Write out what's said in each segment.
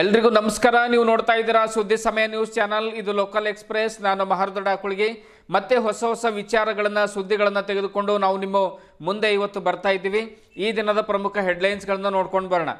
ಎಲ್ರಿಗೂ ನಮಸ್ಕಾರ. ನೀವು ನೋಡ್ತಾ ಇದ್ದೀರಾ ಸುದ್ದಿ ಸಮಯ ನ್ಯೂಸ್ ಚಾನಲ್. ಇದು ಲೋಕಲ್ ಎಕ್ಸ್ಪ್ರೆಸ್. ನಾನು ಮಹರ್ದೊಡ್ಡ ಕುಳಗಿ. ಮತ್ತೆ ಹೊಸ ವಿಚಾರಗಳನ್ನು ಸುದ್ದಿಗಳನ್ನು ತೆಗೆದುಕೊಂಡು ನಾವು ನಿಮ್ಮ ಮುಂದೆ ಇವತ್ತು ಬರ್ತಾ ಇದ್ದೀವಿ. ಈ ದಿನದ ಪ್ರಮುಖ ಹೆಡ್ಲೈನ್ಸ್ಗಳನ್ನು ನೋಡ್ಕೊಂಡು ಬರೋಣ.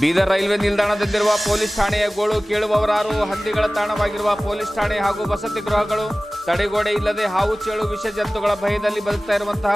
ಬೀದರ್ ರೈಲ್ವೆ ನಿಲ್ದಾಣದಲ್ಲಿರುವ ಪೊಲೀಸ್ ಠಾಣೆಯ ಗೋಳು ಕೇಳುವವರಾರು. ಹಂದಿಗಳ ತಾಣವಾಗಿರುವ ಪೊಲೀಸ್ ಠಾಣೆ ಹಾಗೂ ವಸತಿ ಗೃಹಗಳು ತಡೆಗೋಡೆ ಇಲ್ಲದೆ ಹಾವು ಚೇಳು ವಿಷ ಜಂತುಗಳ ಭಯದಲ್ಲಿ ಬದುಕ್ತಾ ಇರುವಂತಹ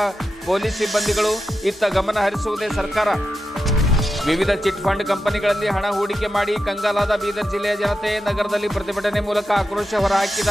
ಪೊಲೀಸ್ ಸಿಬ್ಬಂದಿಗಳು ಇತ್ತ ಗಮನ ಹರಿಸುವುದೇ ಸರ್ಕಾರ. ವಿವಿಧ ಚಿಟ್ ಫಂಡ್ ಕಂಪನಿಗಳಲ್ಲಿ ಹಣ ಹೂಡಿಕೆ ಮಾಡಿ ಕಂಗಾಲಾದ ಬೀದರ್ ಜಿಲ್ಲೆಯ ಜನತೆ. ನಗರದಲ್ಲಿ ಪ್ರತಿಭಟನೆ ಮೂಲಕ ಆಕ್ರೋಶ ಹೊರಹಾಕಿದ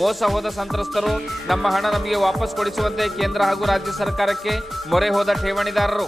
ಮೋಸ ಹೋದ ಸಂತ್ರಸ್ತರು. ನಮ್ಮ ಹಣ ನಮಗೆ ವಾಪಸ್ ಕೊಡಿಸುವಂತೆ ಕೇಂದ್ರ ಹಾಗೂ ರಾಜ್ಯ ಸರ್ಕಾರಕ್ಕೆ ಮೊರೆ ಹೋದ ಠೇವಣಿದಾರರು.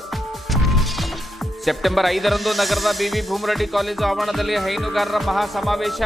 ಸೆಪ್ಟೆಂಬರ್ 5ರಂದು ನಗರದ ಬಿವಿ ಭೂಮರೆಡ್ಡಿ ಕಾಲೇಜು ಆವರಣದಲ್ಲಿ ಹೈನುಗಾರರ ಮಹಾ ಸಮಾವೇಶ.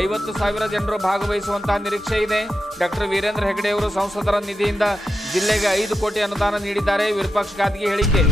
50,000 ಜನರು ಭಾಗವಹಿಸುವಂತಹ ನಿರೀಕ್ಷೆ ಇದೆ. ಡಾಕ್ಟರ್ ವೀರೇಂದ್ರ ಹೆಗಡೆ ಅವರು ಸಂಸದರ ನಿಧಿಯಿಂದ ಜಿಲ್ಲೆಗೆ 5 ಕೋಟಿ ಅನುದಾನ ನೀಡಿದ್ದಾರೆ. ವಿರೂಪಾಕ್ಷ ಗಾದ್ಗಿ ಹೇಳಿಕೆ.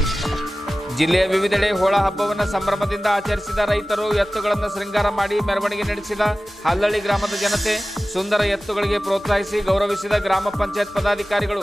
ಜಿಲ್ಲೆಯ ವಿವಿಧೆಡೆ ಹೋಳ ಹಬ್ಬವನ್ನು ಸಂಭ್ರಮದಿಂದ ಆಚರಿಸಿದ ರೈತರು. ಎತ್ತುಗಳನ್ನು ಶೃಂಗಾರ ಮಾಡಿ ಮೆರವಣಿಗೆ ನಡೆಸಿದ ಹಲ್ಲಳ್ಳಿ ಗ್ರಾಮದ ಜನತೆ. ಸುಂದರ ಎತ್ತುಗಳಿಗೆ ಪ್ರೋತ್ಸಾಹಿಸಿ ಗೌರವಿಸಿದ ಗ್ರಾಮ ಪಂಚಾಯತ್ ಪದಾಧಿಕಾರಿಗಳು.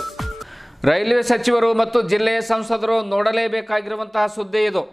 ರೈಲ್ವೆ ಸಚಿವರು ಮತ್ತು ಜಿಲ್ಲೆಯ ಸಂಸದರು ನೋಡಲೇಬೇಕಾಗಿರುವಂತಹ ಸುದ್ದಿ ಇದು.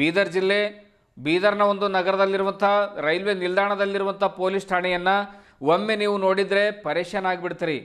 ಬೀದರ್ ಜಿಲ್ಲೆ ಬೀದರ್ನ ಒಂದು ನಗರದಲ್ಲಿರುವಂತಹ ರೈಲ್ವೆ ನಿಲ್ದಾಣದಲ್ಲಿರುವಂತಹ ಪೊಲೀಸ್ ಠಾಣೆಯನ್ನು ಒಮ್ಮೆ ನೀವು ನೋಡಿದರೆ ಪರೇಶಾನ್ ಆಗಿಬಿಡ್ತೀರಿ.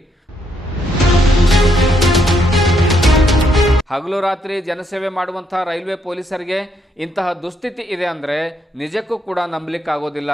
ಹಗಲು ರಾತ್ರಿ ಜನಸೇವೆ ಮಾಡುವಂತಹ ರೈಲ್ವೆ ಪೊಲೀಸರಿಗೆ ಇಂತಹ ದುಸ್ಥಿತಿ ಇದೆ ಅಂದರೆ ನಿಜಕ್ಕೂ ಕೂಡ ನಂಬಲಿಕ್ಕಾಗೋದಿಲ್ಲ.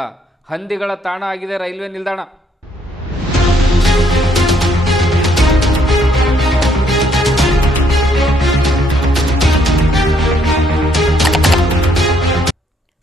ಹಂದಿಗಳ ತಾಣ ಆಗಿದೆ ರೈಲ್ವೆ ನಿಲ್ದಾಣ.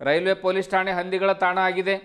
ರೈಲ್ವೆ ಪೊಲೀಸ್ ಠಾಣೆ ಹಂದಿಗಳ ತಾಣ ಆಗಿದೆ.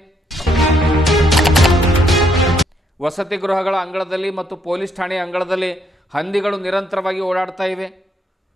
ವಸತಿ ಗೃಹಗಳ ಅಂಗಳದಲ್ಲಿ ಮತ್ತು ಪೊಲೀಸ್ ಠಾಣೆ ಅಂಗಳದಲ್ಲಿ ಹಂದಿಗಳು ನಿರಂತರವಾಗಿ ಓಡಾಡ್ತಾ ಇವೆ.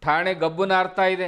ಠಾಣೆ ಗಬ್ಬು ನಾರ್ತಾ ಇದೆ.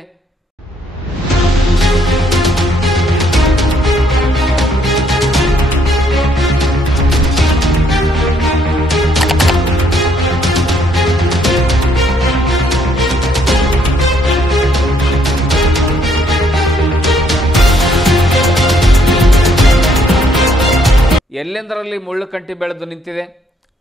ಎಲ್ಲೆಂದರಲ್ಲಿ ಮುಳ್ಳು ಕಂಟಿ ಬೆಳೆದು ನಿಂತಿದೆ.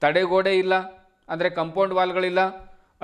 ತಡೆಗೋಡೆ ಇಲ್ಲ, ಅಂದರೆ ಕಾಂಪೌಂಡ್ ವಾಲ್ಗಳಿಲ್ಲ.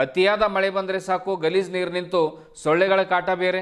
ಅತಿಯಾದ ಮಳೆ ಬಂದರೆ ಸಾಕು, ಗಲೀಜು ನೀರು ನಿಂತು ಸೊಳ್ಳೆಗಳ ಕಾಟ ಬೇರೆ.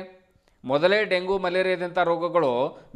ಮೊದಲೇ ಡೆಂಗು ಮಲೇರಿಯಾದಂಥ ರೋಗಗಳು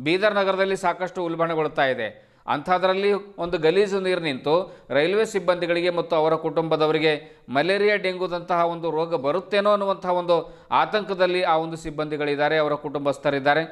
ಬೀದರ್ ನಗರದಲ್ಲಿ ಸಾಕಷ್ಟು ಉಲ್ಬಣಗೊಳ್ತಾ ಇದೆ. ಅಂಥದ್ರಲ್ಲಿ ಒಂದು ಗಲೀಜು ನೀರು ನಿಂತು ರೈಲ್ವೆ ಸಿಬ್ಬಂದಿಗಳಿಗೆ ಮತ್ತು ಅವರ ಕುಟುಂಬದವರಿಗೆ ಮಲೇರಿಯಾ ಡೆಂಗುದಂತಹ ಒಂದು ರೋಗ ಬರುತ್ತೇನೋ ಅನ್ನುವಂತಹ ಒಂದು ಆತಂಕದಲ್ಲಿ ಆ ಒಂದು ಸಿಬ್ಬಂದಿಗಳಿದ್ದಾರೆ, ಅವರ ಕುಟುಂಬಸ್ಥರಿದ್ದಾರೆ.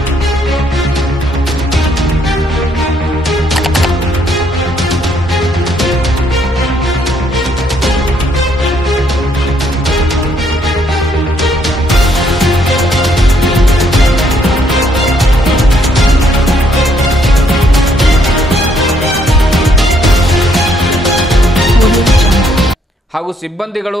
ಹಾಗೂ ಸಿಬ್ಬಂದಿಗಳು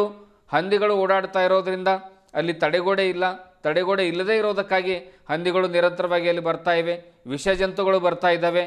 ಹಂದಿಗಳು ಓಡಾಡ್ತಾ ಇರೋದ್ರಿಂದ ಅಲ್ಲಿ ತಡೆಗೋಡೆ ಇಲ್ಲ. ತಡೆಗೋಡೆ ಇಲ್ಲದೇ ಇರೋದಕ್ಕಾಗಿ ಹಂದಿಗಳು ನಿರಂತರವಾಗಿ ಅಲ್ಲಿ ಬರ್ತಾ ಇವೆ. ವಿಷ ಜಂತುಗಳು ಬರ್ತಾ ಇದ್ದಾವೆ.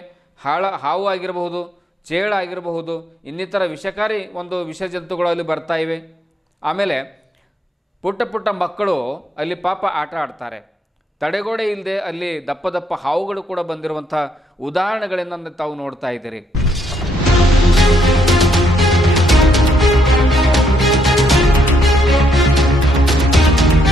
ಹಾವು ಆಗಿರಬಹುದು, ಚೇಳು ಆಗಿರಬಹುದು, ಇನ್ನಿತರ ವಿಷಕಾರಿ ಒಂದು ವಿಷ ಜಂತುಗಳು ಅಲ್ಲಿ ಬರ್ತಾ ಇವೆ. ಆಮೇಲೆ ಪುಟ್ಟ ಮಕ್ಕಳು ಅಲ್ಲಿ ಪಾಪ ಆಟ ಆಡ್ತಾರೆ. ತಡೆಗೋಡೆ ಇಲ್ಲದೆ ಅಲ್ಲಿ ದಪ್ಪ ಹಾವುಗಳು ಕೂಡ ಬಂದಿರುವಂಥ ಉದಾಹರಣೆಗಳನ್ನು ತಾವು ನೋಡ್ತಾ ಇದ್ದೀರಿ.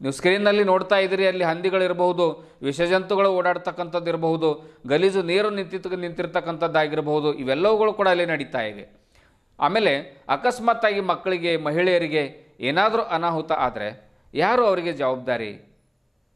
ನೀವು ಸ್ಕ್ರೀನ್ನಲ್ಲಿ ನೋಡ್ತಾ ಇದ್ದೀರಿ, ಅಲ್ಲಿ ಹಂದಿಗಳಿರಬಹುದು, ವಿಷಜಂತುಗಳು ಓಡಾಡ್ತಕ್ಕಂಥದ್ದು ಇರಬಹುದು, ಗಲೀಜು ನೀರು ನಿಂತಿರ್ತಕ್ಕಂಥದ್ದಾಗಿರಬಹುದು. ಇವೆಲ್ಲವುಗಳು ಕೂಡ ಅಲ್ಲಿ ನಡೀತಾ ಇವೆ. ಆಮೇಲೆ ಅಕಸ್ಮಾತ್ತಾಗಿ ಮಕ್ಕಳಿಗೆ, ಮಹಿಳೆಯರಿಗೆ ಏನಾದರೂ ಅನಾಹುತ ಆದರೆ ಯಾರು ಅವರಿಗೆ ಜವಾಬ್ದಾರಿ?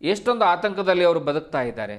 ಎಷ್ಟೊಂದು ಆತಂಕದಲ್ಲಿ ಅವರು ಬದುಕ್ತಾ ಇದ್ದಾರೆ.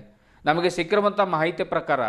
ನಮಗೆ ಸಿಕ್ಕಿರುವಂಥ ಮಾಹಿತಿ ಪ್ರಕಾರ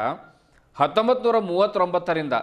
1939ರಿಂದ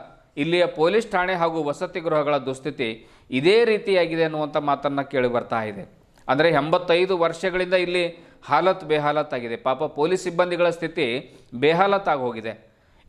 ಇಲ್ಲಿಯ ಪೊಲೀಸ್ ಠಾಣೆ ಹಾಗೂ ವಸತಿ ಗೃಹಗಳ ದುಸ್ಥಿತಿ ಇದೇ ರೀತಿಯಾಗಿದೆ ಅನ್ನುವಂಥ ಮಾತನ್ನು ಕೇಳಿ ಬರ್ತಾ ಇದೆ. ಅಂದರೆ 85 ವರ್ಷಗಳಿಂದ ಇಲ್ಲಿ ಬೇಹಾಲತ್ತಾಗಿದೆ. ಪಾಪ ಪೊಲೀಸ್ ಸಿಬ್ಬಂದಿಗಳ ಸ್ಥಿತಿ ಬೇಹಾಲತ್ತಾಗಿ ಹೋಗಿದೆ.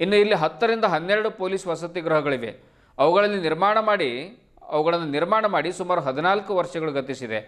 ಇನ್ನು ಇಲ್ಲಿ 10ರಿಂದ 12 ಪೊಲೀಸ್ ವಸತಿ ಗೃಹಗಳಿವೆ. ಅವುಗಳನ್ನು ನಿರ್ಮಾಣ ಮಾಡಿ ಸುಮಾರು 14 ವರ್ಷಗಳು ಗತಿಸಿದೆ.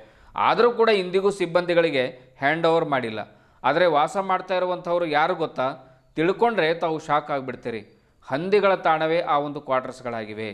ಆದರೂ ಕೂಡ ಇಂದಿಗೂ ಸಿಬ್ಬಂದಿಗಳಿಗೆ ಹ್ಯಾಂಡ್ ಓವರ್ ಮಾಡಿಲ್ಲ. ಆದರೆ ವಾಸ ಮಾಡ್ತಾ ಇರುವಂಥವ್ರು ಯಾರು ಗೊತ್ತಾ? ತಿಳ್ಕೊಂಡ್ರೆ ತಾವು ಶಾಕ್ ಆಗಿಬಿಡ್ತೀರಿ. ಹಂದಿಗಳ ತಾಣವೇ ಆ ಒಂದು ಕ್ವಾರ್ಟರ್ಸ್ಗಳಾಗಿವೆ.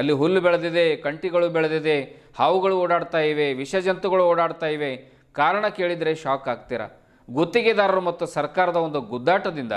ಅಲ್ಲಿ ಹುಲ್ಲು ಬೆಳೆದಿದೆ, ಕಂಟಿಗಳು ಬೆಳೆದಿದೆ, ಹಾವುಗಳು ಓಡಾಡ್ತಾ ಇವೆ, ವಿಷಜಂತುಗಳು ಓಡಾಡ್ತಾ ಇವೆ. ಕಾರಣ ಕೇಳಿದರೆ ಶಾಕ್ ಆಗ್ತೀರಾ. ಗುತ್ತಿಗೆದಾರರು ಮತ್ತು ಸರ್ಕಾರದ ಒಂದು ಗುದ್ದಾಟದಿಂದ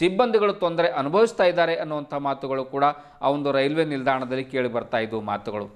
ಸಿಬ್ಬಂದಿಗಳು ತೊಂದರೆ ಅನುಭವಿಸ್ತಾ ಇದ್ದಾರೆ ಅನ್ನುವಂಥ ಮಾತುಗಳು ಕೂಡ ಆ ಒಂದು ರೈಲ್ವೆ ನಿಲ್ದಾಣದಲ್ಲಿ ಕೇಳಿ ಬರ್ತಾ ಇದ್ದವು ಮಾತುಗಳು.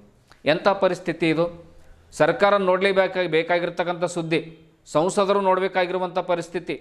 ಎಂಥ ಪರಿಸ್ಥಿತಿ ಇದು? ಸರ್ಕಾರ ಬೇಕಾಗಿರ್ತಕ್ಕಂಥ ಸುದ್ದಿ, ಸಂಸದರು ನೋಡಬೇಕಾಗಿರುವಂಥ ಪರಿಸ್ಥಿತಿ,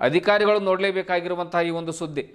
ಅಧಿಕಾರಿಗಳು ನೋಡಲೇಬೇಕಾಗಿರುವಂಥ ಈ ಒಂದು ಸುದ್ದಿ.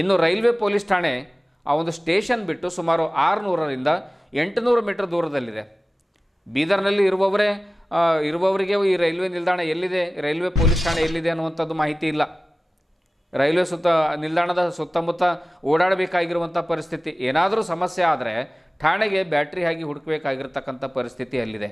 ಇನ್ನು ರೈಲ್ವೆ ಪೊಲೀಸ್ ಠಾಣೆ ಆ ಒಂದು ಸ್ಟೇಷನ್ ಬಿಟ್ಟು ಸುಮಾರು 600ರಿಂದ 800 ಮೀಟರ್ ದೂರದಲ್ಲಿದೆ. ಬೀದರ್ನಲ್ಲಿ ಇರುವವರಿಗೆ ಈ ರೈಲ್ವೆ ನಿಲ್ದಾಣ ಎಲ್ಲಿದೆ, ರೈಲ್ವೆ ಪೊಲೀಸ್ ಠಾಣೆ ಎಲ್ಲಿದೆ ಅನ್ನುವಂಥದ್ದು ಮಾಹಿತಿ ಇಲ್ಲ. ರೈಲ್ವೆ ನಿಲ್ದಾಣದ ಸುತ್ತಮುತ್ತ ಓಡಾಡಬೇಕಾಗಿರುವಂಥ ಪರಿಸ್ಥಿತಿ. ಏನಾದರೂ ಸಮಸ್ಯೆ ಆದರೆ ಠಾಣೆಗೆ ಬ್ಯಾಟ್ರಿ ಹಾಕಿ ಹುಡುಕಬೇಕಾಗಿರ್ತಕ್ಕಂಥ ಪರಿಸ್ಥಿತಿ ಅಲ್ಲಿದೆ.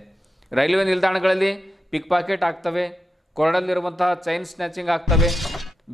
ರೈಲ್ವೆ ನಿಲ್ದಾಣಗಳಲ್ಲಿ ಪಿಕ್ ಪಾಕೆಟ್ ಆಗ್ತವೆ, ಕೊರಡಲ್ಲಿರುವಂತಹ ಚೈನ್ ಸ್ನ್ಯಾಚಿಂಗ್ ಆಗ್ತವೆ,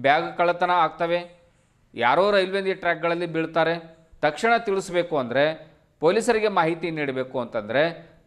ಬ್ಯಾಗ್ ಕಳ್ಳತನ ಆಗ್ತವೆ. ಯಾರೋ ರೈಲ್ವೆ ಟ್ರ್ಯಾಕ್ಗಳಲ್ಲಿ ಬೀಳ್ತಾರೆ. ತಕ್ಷಣ ತಿಳಿಸಬೇಕು ಅಂದರೆ, ಪೊಲೀಸರಿಗೆ ಮಾಹಿತಿ ನೀಡಬೇಕು ಅಂತಂದರೆ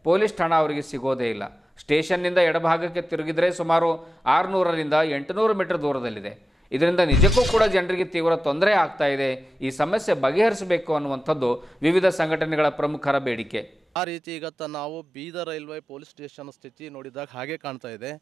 ಪೊಲೀಸ್ ಠಾಣಾ ಅವರಿಗೆ ಸಿಗೋದೇ ಇಲ್ಲ. ಸ್ಟೇಷನ್ನಿಂದ ಎಡಭಾಗಕ್ಕೆ ತಿರುಗಿದರೆ ಸುಮಾರು 600ರಿಂದ 800 ಮೀಟರ್ ದೂರದಲ್ಲಿದೆ. ಇದರಿಂದ ನಿಜಕ್ಕೂ ಕೂಡ ಜನರಿಗೆ ತೀವ್ರ ತೊಂದರೆ ಆಗ್ತಾ ಇದೆ. ಈ ಸಮಸ್ಯೆ ಬಗೆಹರಿಸಬೇಕು ಅನ್ನುವಂಥದ್ದು ವಿವಿಧ ಸಂಘಟನೆಗಳ ಪ್ರಮುಖರ ಬೇಡಿಕೆ. ಆ ರೀತಿ ಇವತ್ತು ನಾವು ಬೀದರ್ ರೈಲ್ವೆ ಪೊಲೀಸ್ ಸ್ಟೇಷನ್ ಸ್ಥಿತಿ ನೋಡಿದಾಗ ಹಾಗೆ ಕಾಣ್ತಾ ಇದೆ.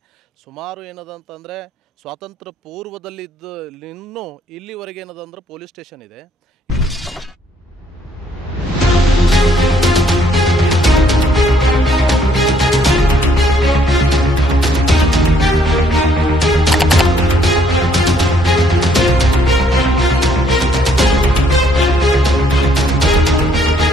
ಸುಮಾರು ಏನದಂತಂದರೆ ಸ್ವಾತಂತ್ರ್ಯ ಪೂರ್ವದಲ್ಲಿದ್ದು ಇನ್ನೂ ಇಲ್ಲಿವರೆಗೆ ಏನದಂದ್ರೆ ಪೊಲೀಸ್ ಸ್ಟೇಷನ್ ಇದೆ.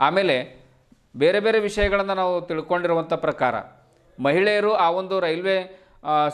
ಆಮೇಲೆ ಬೇರೆ ಬೇರೆ ವಿಷಯಗಳನ್ನು ನಾವು ತಿಳ್ಕೊಂಡಿರುವಂಥ ಪ್ರಕಾರ ಮಹಿಳೆಯರು ಆ ಒಂದು ರೈಲ್ವೆ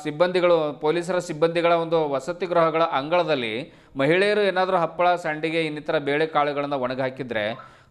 ಸಿಬ್ಬಂದಿಗಳು, ಪೊಲೀಸರ ಸಿಬ್ಬಂದಿಗಳ ಒಂದು ವಸತಿ ಗೃಹಗಳ ಅಂಗಳದಲ್ಲಿ ಮಹಿಳೆಯರು ಏನಾದರೂ ಹಪ್ಪಳ, ಸಂಡಿಗೆ, ಇನ್ನಿತರ ಬೇಳೆಕಾಳುಗಳನ್ನು ಒಣಗಾಕಿದ್ರೆ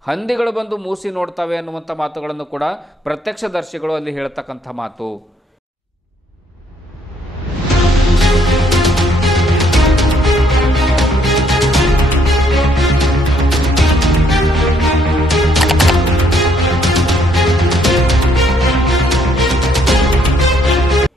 ಹಂದಿಗಳು ಬಂದು ಮೂಸಿ ನೋಡ್ತವೆ ಅನ್ನುವಂಥ ಮಾತುಗಳನ್ನು ಕೂಡ ಪ್ರತ್ಯಕ್ಷದರ್ಶಿಗಳು ಅಲ್ಲಿ ಹೇಳ್ತಕ್ಕಂಥ ಮಾತು.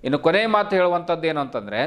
ಇನ್ನು ಕೊನೆಯ ಮಾತು ಹೇಳುವಂಥದ್ದು ಏನು ಅಂತಂದರೆ,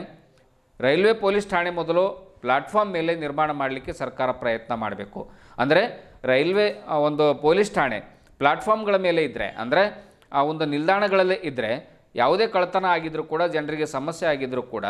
ರೈಲ್ವೆ ಪೊಲೀಸ್ ಠಾಣೆ ಮೊದಲು ಪ್ಲಾಟ್ಫಾರ್ಮ್ ಮೇಲೆ ನಿರ್ಮಾಣ ಮಾಡಲಿಕ್ಕೆ ಸರ್ಕಾರ ಪ್ರಯತ್ನ ಮಾಡಬೇಕು. ಅಂದರೆ ರೈಲ್ವೆ ಒಂದು ಪೊಲೀಸ್ ಠಾಣೆ ಪ್ಲಾಟ್ಫಾರ್ಮ್ಗಳ ಮೇಲೆ ಇದ್ದರೆ, ಅಂದರೆ ಆ ಒಂದು ನಿಲ್ದಾಣಗಳಲ್ಲೇ ಇದ್ದರೆ ಯಾವುದೇ ಕಳ್ಳತನ ಆಗಿದ್ದರೂ ಕೂಡ, ಜನರಿಗೆ ಸಮಸ್ಯೆ ಆಗಿದ್ದರೂ ಕೂಡ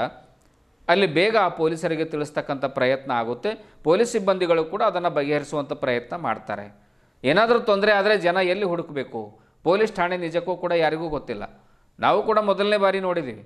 ಅಲ್ಲಿ ಬೇಗ ಆ ಪೊಲೀಸರಿಗೆ ತಿಳಿಸ್ತಕ್ಕಂಥ ಪ್ರಯತ್ನ ಆಗುತ್ತೆ. ಪೊಲೀಸ್ ಸಿಬ್ಬಂದಿಗಳು ಕೂಡ ಅದನ್ನು ಬಗೆಹರಿಸುವಂಥ ಪ್ರಯತ್ನ ಮಾಡ್ತಾರೆ. ಏನಾದರೂ ತೊಂದರೆ ಆದರೆ ಜನ ಎಲ್ಲಿ ಹುಡುಕಬೇಕು? ಪೊಲೀಸ್ ಠಾಣೆ ನಿಜಕ್ಕೂ ಕೂಡ ಯಾರಿಗೂ ಗೊತ್ತಿಲ್ಲ. ನಾವು ಕೂಡ ಮೊದಲನೇ ಬಾರಿ ನೋಡಿದ್ದೀವಿ.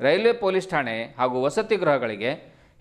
ರೈಲ್ವೆ ಪೊಲೀಸ್ ಠಾಣೆ ಹಾಗೂ ವಸತಿ ಗೃಹಗಳಿಗೆ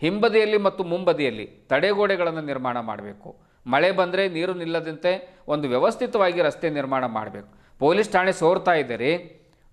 ಹಿಂಬದಿಯಲ್ಲಿ ಮತ್ತು ಮುಂಬದಿಯಲ್ಲಿ ತಡೆಗೋಡೆಗಳನ್ನು ನಿರ್ಮಾಣ ಮಾಡಬೇಕು. ಮಳೆ ಬಂದರೆ ನೀರು ನಿಲ್ಲದಂತೆ ಒಂದು ವ್ಯವಸ್ಥಿತವಾಗಿ ರಸ್ತೆ ನಿರ್ಮಾಣ ಮಾಡಬೇಕು. ಪೊಲೀಸ್ ಠಾಣೆ ಸೋರ್ತಾ ಇದ್ದೀರಿ,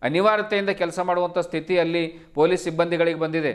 ಅನಿವಾರ್ಯತೆಯಿಂದ ಕೆಲಸ ಮಾಡುವಂಥ ಸ್ಥಿತಿಯಲ್ಲಿ ಪೊಲೀಸ್ ಸಿಬ್ಬಂದಿಗಳಿಗೆ ಬಂದಿದೆ.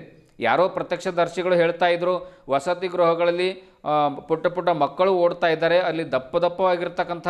ಯಾರೋ ಪ್ರತ್ಯಕ್ಷದರ್ಶಿಗಳು ಹೇಳ್ತಾ ಇದ್ರು, ವಸತಿ ಗೃಹಗಳಲ್ಲಿ ಪುಟ್ಟ ಪುಟ್ಟ ಮಕ್ಕಳು ಓಡ್ತಾ ಇದ್ದಾರೆ, ಅಲ್ಲಿ ದಪ್ಪವಾಗಿರ್ತಕ್ಕಂಥ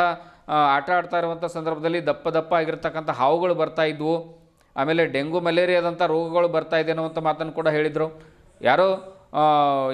ಆಟ ಆಡ್ತಾ ಇರುವಂಥ ಸಂದರ್ಭದಲ್ಲಿ ದಪ್ಪ ಆಗಿರ್ತಕ್ಕಂಥ ಹಾವುಗಳು ಬರ್ತಾ ಇದ್ವು, ಆಮೇಲೆ ಡೆಂಗು ಮಲೇರಿಯಾದಂಥ ರೋಗಗಳು ಬರ್ತಾ ಇದೆ ಅನ್ನುವಂಥ ಮಾತನ್ನು ಕೂಡ ಹೇಳಿದರು. ಯಾರೋ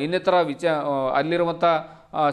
ಇನ್ನಿತರ ಅಲ್ಲಿರುವಂಥ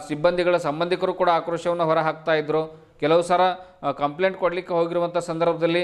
ಸಿಬ್ಬಂದಿಗಳ ಸಂಬಂಧಿಕರು ಕೂಡ ಆಕ್ರೋಶವನ್ನು ಹೊರ ಹಾಕ್ತಾ ಇದ್ದರು. ಕೆಲವು ಸಲ ಕಂಪ್ಲೇಂಟ್ ಕೊಡಲಿಕ್ಕೆ ಹೋಗಿರುವಂಥ ಸಂದರ್ಭದಲ್ಲಿ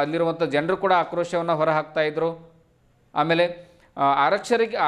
ಅಲ್ಲಿರುವಂಥ ಜನರು ಕೂಡ ಆಕ್ರೋಶವನ್ನು ಹೊರಹಾಕ್ತಾಯಿದ್ರು. ಆಮೇಲೆ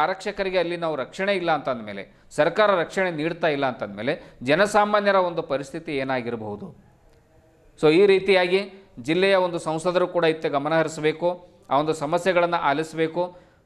ಆರಕ್ಷಕರಿಗೆ ಅಲ್ಲಿ ನಾವು ರಕ್ಷಣೆ ಇಲ್ಲ ಅಂತಂದಮೇಲೆ, ಸರ್ಕಾರ ರಕ್ಷಣೆ ನೀಡ್ತಾ ಇಲ್ಲ ಅಂತಂದಮೇಲೆ ಜನಸಾಮಾನ್ಯರ ಒಂದು ಪರಿಸ್ಥಿತಿ ಏನಾಗಿರಬಹುದು. ಸೊ ಈ ರೀತಿಯಾಗಿ ಜಿಲ್ಲೆಯ ಒಂದು ಸಂಸದರು ಕೂಡ ಇತ್ತ ಗಮನ ಹರಿಸಬೇಕು, ಆ ಒಂದು ಸಮಸ್ಯೆಗಳನ್ನು ಆಲಿಸಬೇಕು.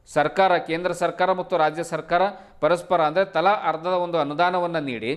ಸರ್ಕಾರ, ಕೇಂದ್ರ ಸರ್ಕಾರ ಮತ್ತು ರಾಜ್ಯ ಸರ್ಕಾರ ಪರಸ್ಪರ ಅಂದರೆ ತಲಾ ಅರ್ಧದ ಒಂದು ಅನುದಾನವನ್ನು ನೀಡಿ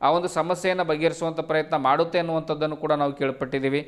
ಆ ಒಂದು ಸಮಸ್ಯೆಯನ್ನು ಬಗೆಹರಿಸುವಂಥ ಪ್ರಯತ್ನ ಮಾಡುತ್ತೆ ಅನ್ನುವಂಥದ್ದನ್ನು ಕೂಡ ನಾವು ಕೇಳ್ಪಟ್ಟಿದ್ದೀವಿ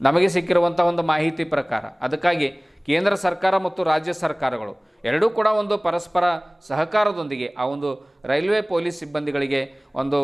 ನಮಗೆ ಸಿಕ್ಕಿರುವಂಥ ಒಂದು ಮಾಹಿತಿ ಪ್ರಕಾರ. ಅದಕ್ಕಾಗಿ ಕೇಂದ್ರ ಸರ್ಕಾರ ಮತ್ತು ರಾಜ್ಯ ಸರ್ಕಾರಗಳು ಎರಡೂ ಕೂಡ ಒಂದು ಪರಸ್ಪರ ಸಹಕಾರದೊಂದಿಗೆ ಆ ಒಂದು ರೈಲ್ವೆ ಪೊಲೀಸ್ ಸಿಬ್ಬಂದಿಗಳಿಗೆ ಒಂದು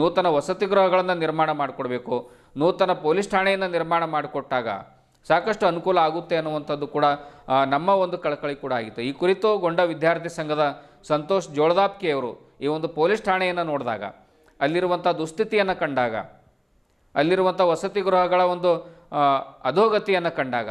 ನೂತನ ವಸತಿ ಗೃಹಗಳನ್ನು ನಿರ್ಮಾಣ ಮಾಡಿಕೊಡ್ಬೇಕು. ನೂತನ ಪೊಲೀಸ್ ಠಾಣೆಯನ್ನು ನಿರ್ಮಾಣ ಮಾಡಿಕೊಟ್ಟಾಗ ಸಾಕಷ್ಟು ಅನುಕೂಲ ಆಗುತ್ತೆ ಅನ್ನುವಂಥದ್ದು ಕೂಡ ನಮ್ಮ ಒಂದು ಕಳಕಳಿ ಕೂಡ ಆಗಿತ್ತು. ಈ ಕುರಿತು ಗೊಂಡ ವಿದ್ಯಾರ್ಥಿ ಸಂಘದ ಸಂತೋಷ್ ಜೋಳದಾಪ್ಕಿ ಅವರು ಈ ಒಂದು ಪೊಲೀಸ್ ಠಾಣೆಯನ್ನು ನೋಡಿದಾಗ, ಅಲ್ಲಿರುವಂಥ ದುಸ್ಥಿತಿಯನ್ನು ಕಂಡಾಗ, ಅಲ್ಲಿರುವಂಥ ವಸತಿ ಗೃಹಗಳ ಒಂದು ಅಧೋಗತಿಯನ್ನು ಕಂಡಾಗ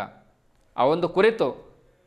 ಆ ಒಂದು ಕುರಿತು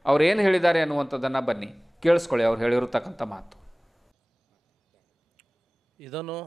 ಅವ್ರು ಏನು ಹೇಳಿದ್ದಾರೆ ಅನ್ನುವಂಥದ್ದನ್ನು ಬನ್ನಿ ಕೇಳಿಸ್ಕೊಳ್ಳಿ, ಅವ್ರು ಹೇಳಿರತಕ್ಕಂಥ ಮಾತು. ಇದನ್ನು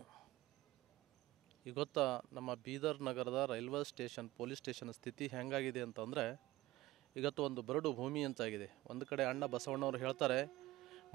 ಗೊತ್ತಾ, ನಮ್ಮ ಬೀದರ್ ನಗರದ ರೈಲ್ವೆ ಸ್ಟೇಷನ್ ಪೊಲೀಸ್ ಸ್ಟೇಷನ್ ಸ್ಥಿತಿ ಹೆಂಗಾಗಿದೆ ಅಂತಂದರೆ, ಇವತ್ತು ಒಂದು ಬರಡು ಭೂಮಿ ಅಂತಾಗಿದೆ. ಒಂದು ಕಡೆ ಅಣ್ಣ ಬಸವಣ್ಣವರು ಹೇಳ್ತಾರೆ,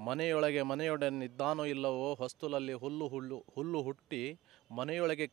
ಮನೆಯೊಳಗೆ ನಿದ್ದಾನೋ ಇಲ್ಲವೋ ಹೊಸ್ತಲಲ್ಲಿ ಹುಲ್ಲು ಹುಟ್ಟಿ ಮನೆಯೊಳಗೆ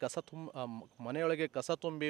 ಕಸ ತುಂಬಿ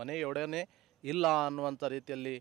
ಮನೆಯೊಡನೆ ಇಲ್ಲ ಅನ್ನುವಂಥ ರೀತಿಯಲ್ಲಿ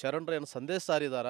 ಶರಣರೇನು ಸಂದೇಶ ಸಾರಿದಾರ.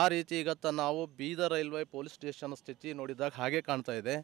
ಆ ರೀತಿ ಇವತ್ತು ನಾವು ಬೀದರ್ ರೈಲ್ವೆ ಪೊಲೀಸ್ ಸ್ಟೇಷನ್ ಸ್ಥಿತಿ ನೋಡಿದಾಗ ಹಾಗೆ ಕಾಣ್ತಾ ಇದೆ.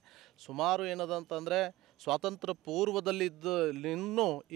ಸುಮಾರು ಏನದಂತಂದರೆ ಸ್ವಾತಂತ್ರ್ಯ ಪೂರ್ವದಲ್ಲಿದ್ದೂ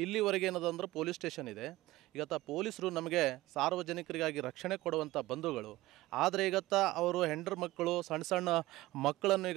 ಇಲ್ಲಿವರೆಗೆ ಏನದಂದ್ರೆ ಪೊಲೀಸ್ ಸ್ಟೇಷನ್ ಇದೆ. ಇವತ್ತು ಪೊಲೀಸರು ನಮಗೆ ಸಾರ್ವಜನಿಕರಿಗಾಗಿ ರಕ್ಷಣೆ ಕೊಡುವಂಥ ಬಂಧುಗಳು. ಆದರೆ ಇವತ್ತು ಅವರು ಹೆಂಡ್ರ ಮಕ್ಕಳು, ಸಣ್ಣ ಮಕ್ಕಳನ್ನು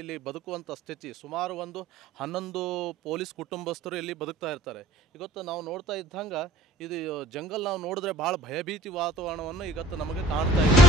ಇಲ್ಲಿ ಬದುಕುವಂಥ ಸ್ಥಿತಿ. ಸುಮಾರು 11 ಪೊಲೀಸ್ ಕುಟುಂಬಸ್ಥರು ಇಲ್ಲಿ ಬದುಕ್ತಾ ಇರ್ತಾರೆ. ಇವತ್ತು ನಾವು ನೋಡ್ತಾ ಇದ್ದಂಗೆ ಇದು ಜಂಗಲ್ ನಾವು ನೋಡಿದ್ರೆ ಭಾಳ ಭಯಭೀತಿ ವಾತಾವರಣವನ್ನು ಇವತ್ತು ನಮಗೆ ಕಾಣ್ತಾ ಇದೆ.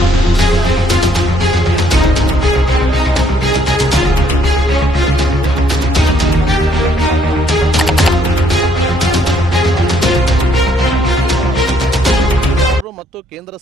ಮತ್ತು ಕೇಂದ್ರ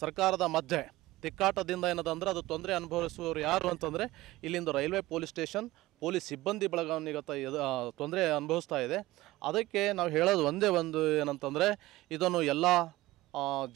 ಸರ್ಕಾರದ ಮಧ್ಯೆ ತಿಕ್ಕಾಟದಿಂದ ಏನದಂದ್ರೆ ಅದು ತೊಂದರೆ ಅನುಭವಿಸುವವರು ಯಾರು ಅಂತಂದರೆ ಇಲ್ಲಿಂದ ರೈಲ್ವೆ ಪೊಲೀಸ್ ಸ್ಟೇಷನ್ ಪೊಲೀಸ್ ಸಿಬ್ಬಂದಿ ಬಳಗವನ್ನು ಇವತ್ತು ತೊಂದರೆ ಅನುಭವಿಸ್ತಾ ಇದೆ. ಅದಕ್ಕೆ ನಾವು ಹೇಳೋದು ಒಂದೇ ಏನಂತಂದರೆ, ಇದನ್ನು ಎಲ್ಲ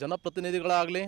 ಜನಪ್ರತಿನಿಧಿಗಳಾಗಲಿ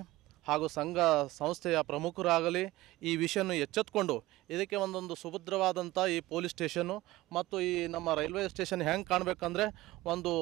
ಹಾಗೂ ಸಂಘ ಸಂಸ್ಥೆಯ ಪ್ರಮುಖರಾಗಲಿ ಈ ವಿಷಯವನ್ನು ಎಚ್ಚೆತ್ತುಕೊಂಡು ಇದಕ್ಕೆ ಒಂದೊಂದು ಸುಭದ್ರವಾದಂಥ ಈ ಪೊಲೀಸ್ ಸ್ಟೇಷನ್ನು ಮತ್ತು ಈ ನಮ್ಮ ರೈಲ್ವೆ ಸ್ಟೇಷನ್ ಹೆಂಗೆ ಕಾಣಬೇಕಂದ್ರೆ ಒಂದು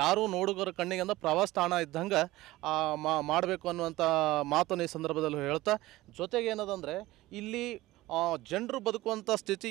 ಯಾರೂ ನೋಡುಗರ ಕಣ್ಣಿಗೆ ಅಂದ್ರೆ ಪ್ರವಾಸ ತಾಣ ಇದ್ದಂಗೆ ಮಾಡಬೇಕು ಅನ್ನುವಂಥ ಮಾತನ್ನು ಈ ಸಂದರ್ಭದಲ್ಲಿ ಹೇಳ್ತಾ, ಜೊತೆಗೆ ಏನದಂದರೆ ಇಲ್ಲಿ ಜನರು ಬದುಕುವಂಥ ಸ್ಥಿತಿ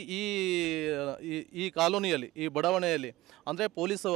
ಈ ಕಾಲೋನಿಯಲ್ಲಿ, ಈ ಬಡಾವಣೆಯಲ್ಲಿ ಅಂದರೆ ಪೊಲೀಸ್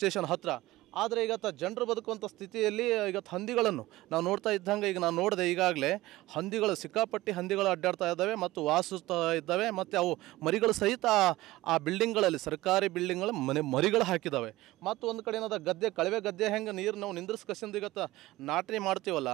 ಸ್ಟೇಷನ್ ಹತ್ತಿರ. ಆದರೆ ಇವತ್ತು ಜನರು ಬದುಕುವಂಥ ಸ್ಥಿತಿಯಲ್ಲಿ ಇವತ್ತು ಹಂದಿಗಳನ್ನು ನಾವು ನೋಡ್ತಾ ಇದ್ದಂಗೆ, ಈಗ ನಾನು ನೋಡಿದೆ ಈಗಾಗಲೇ ಸಿಕ್ಕಾಪಟ್ಟಿ ಹಂದಿಗಳು ಅಡ್ಡಾಡ್ತಾ ಇದ್ದಾವೆ ಮತ್ತು ವಾಸಿಸ್ತಾ ಇದ್ದಾವೆ. ಮತ್ತು ಅವು ಮರಿಗಳು ಸಹಿತ ಆ ಬಿಲ್ಡಿಂಗ್ಗಳಲ್ಲಿ, ಸರ್ಕಾರಿ ಬಿಲ್ಡಿಂಗ್ಗಳ ಮರಿಗಳು ಹಾಕಿದ್ದಾವೆ. ಮತ್ತು ಒಂದು ಕಡೆ ಏನಾದ ಕಳವೆ ಗದ್ದೆ ಹೆಂಗೆ ನೀರು ನಾವು ನಿಂದ್ರಿಸ್ಕಸಿಂದ ಇವತ್ತು ನಾಟಿ ಮಾಡ್ತೀವಲ್ಲ,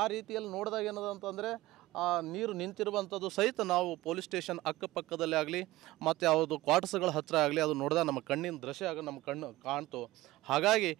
ಆ ರೀತಿಯಲ್ಲಿ ನೋಡಿದಾಗ ಏನದ ಅಂತಂದರೆ ಆ ನೀರು ನಿಂತಿರುವಂಥದ್ದು ಸಹಿತ ನಾವು ಪೊಲೀಸ್ ಸ್ಟೇಷನ್ ಅಕ್ಕಪಕ್ಕದಲ್ಲೇ ಆಗಲಿ ಮತ್ತು ಯಾವುದು ಕ್ವಾರ್ಟರ್ಸ್ಗಳ ಹತ್ತಿರ ಆಗಲಿ ಅದು ನೋಡಿದಾಗ ನಮ್ಮ ಕಣ್ಣಿನ ದೃಶ್ಯ ಆಗ ನಮ್ಮ ಕಣ್ಣು ಕಾಣ್ತು. ಹಾಗಾಗಿ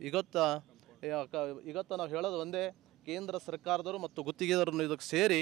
ಇವತ್ತು ನಾವು ಹೇಳೋದು ಒಂದೇ, ಕೇಂದ್ರ ಸರ್ಕಾರದವರು ಮತ್ತು ಗುತ್ತಿಗೆದಾರರು ಇದಕ್ಕೆ ಸೇರಿ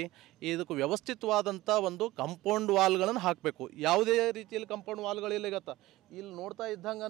ಇದಕ್ಕೆ ವ್ಯವಸ್ಥಿತವಾದಂಥ ಒಂದು ಕಾಂಪೌಂಡ್ ವಾಲ್ಗಳನ್ನು ಹಾಕಬೇಕು. ಯಾವುದೇ ರೀತಿಯಲ್ಲಿ ಕಾಂಪೌಂಡ್ ವಾಲ್ಗಳಿಲ್ಲ. ಇಲ್ಲಿ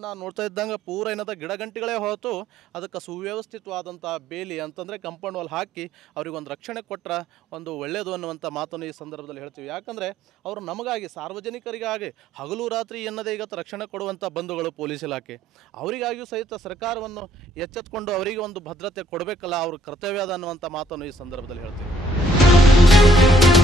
ನಾನು ನೋಡ್ತಾ ಇದ್ದಂಗೆ ಪೂರ ಏನದ ಗಿಡಗಂಟಿಗಳೇ ಹೊರತು ಅದಕ್ಕೆ ಸುವ್ಯವಸ್ಥಿತವಾದಂಥ ಬೇಲಿ ಅಂತಂದರೆ ಕಾಂಪೌಂಡ್ ವಾಲ್ ಹಾಕಿ ಅವ್ರಿಗೊಂದು ರಕ್ಷಣೆ ಕೊಟ್ಟರೆ ಒಂದು ಒಳ್ಳೆಯದು ಅನ್ನುವಂಥ ಮಾತನ್ನು ಈ ಸಂದರ್ಭದಲ್ಲಿ ಹೇಳ್ತೀವಿ. ಯಾಕಂದರೆ ಅವರು ನಮಗಾಗಿ, ಸಾರ್ವಜನಿಕರಿಗಾಗಿ ಹಗಲು ರಾತ್ರಿ ಎನ್ನದೇ ರಕ್ಷಣೆ ಕೊಡುವಂಥ ಬಂಧುಗಳು ಪೊಲೀಸ್ ಇಲಾಖೆ. ಅವರಿಗಾಗಿಯೂ ಸಹಿತ ಸರ್ಕಾರವನ್ನು ಎಚ್ಚೆತ್ತುಕೊಂಡು ಅವರಿಗೆ ಒಂದು ಭದ್ರತೆ ಕೊಡಬೇಕಲ್ಲ, ಅವ್ರ ಕರ್ತವ್ಯ ಅದ ಅನ್ನುವಂಥ ಮಾತನ್ನು ಈ ಸಂದರ್ಭದಲ್ಲಿ ಹೇಳ್ತೀವಿ.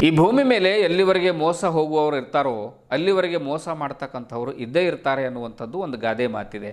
ಈ ಭೂಮಿ ಮೇಲೆ ಎಲ್ಲಿವರೆಗೆ ಮೋಸ ಹೋಗುವವರು ಇರ್ತಾರೋ ಅಲ್ಲಿವರೆಗೆ ಮೋಸ ಮಾಡ್ತಕ್ಕಂಥವ್ರು ಇದ್ದೇ ಇರ್ತಾರೆ ಅನ್ನುವಂಥದ್ದು ಒಂದು ಗಾದೆ ಮಾತಿದೆ.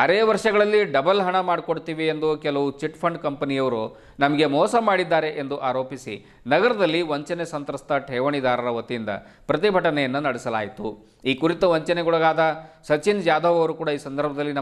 6 ವರ್ಷಗಳಲ್ಲಿ ಡಬಲ್ ಹಣ ಮಾಡಿಕೊಡ್ತೀವಿ ಎಂದು ಕೆಲವು ಚಿಟ್ ಫಂಡ್ ಕಂಪನಿಯವರು ನಮಗೆ ಮೋಸ ಮಾಡಿದ್ದಾರೆ ಎಂದು ಆರೋಪಿಸಿ ನಗರದಲ್ಲಿ ವಂಚನೆ ಸಂತ್ರಸ್ತ ಠೇವಣಿದಾರರ ವತಿಯಿಂದ ಪ್ರತಿಭಟನೆಯನ್ನು ನಡೆಸಲಾಯಿತು. ಈ ಕುರಿತು ವಂಚನೆಗೊಳಗಾದ ಸಚಿನ್ ಜಾಧವ್ ಅವರು ಕೂಡ ಈ ಸಂದರ್ಭದಲ್ಲಿ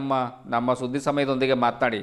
ನಮ್ಮ ಸುದ್ದಿ ಸಮಯದೊಂದಿಗೆ ಮಾತನಾಡಿ,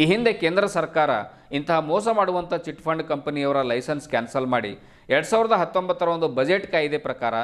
ಈ ಹಿಂದೆ ಕೇಂದ್ರ ಸರ್ಕಾರ ಇಂತಹ ಮೋಸ ಮಾಡುವಂಥ ಚಿಟ್ ಫಂಡ್ ಕಂಪನಿಯವರ ಲೈಸೆನ್ಸ್ ಕ್ಯಾನ್ಸಲ್ ಮಾಡಿ 2019ರ ಒಂದು ಬಜೆಟ್ ಕಾಯ್ದೆ ಪ್ರಕಾರ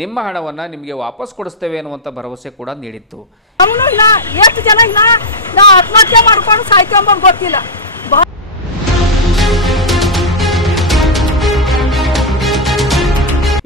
ನಿಮ್ಮ ಹಣವನ್ನು ನಿಮಗೆ ವಾಪಸ್ ಕೊಡಿಸ್ತೇವೆ ಅನ್ನುವಂಥ ಭರವಸೆ ಕೂಡ ನೀಡಿತ್ತು. ಎಷ್ಟು ಜನ ಆತ್ಮಹತ್ಯೆ ಮಾಡ್ಕೊಂಡು ಸಾಯ್ಕೊಂಬಂದು ಗೊತ್ತಿಲ್ಲ.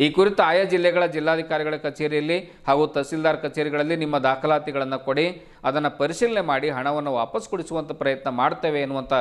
ಈ ಕುರಿತು ಆಯಾ ಜಿಲ್ಲೆಗಳ ಜಿಲ್ಲಾಧಿಕಾರಿಗಳ ಕಚೇರಿಯಲ್ಲಿ ಹಾಗೂ ತಹಸೀಲ್ದಾರ್ ಕಚೇರಿಗಳಲ್ಲಿ ನಿಮ್ಮ ದಾಖಲಾತಿಗಳನ್ನು ಕೊಡಿ, ಅದನ್ನು ಪರಿಶೀಲನೆ ಮಾಡಿ ಹಣವನ್ನು ವಾಪಸ್ ಕೊಡಿಸುವಂಥ ಪ್ರಯತ್ನ ಮಾಡ್ತೇವೆ ಎನ್ನುವಂಥ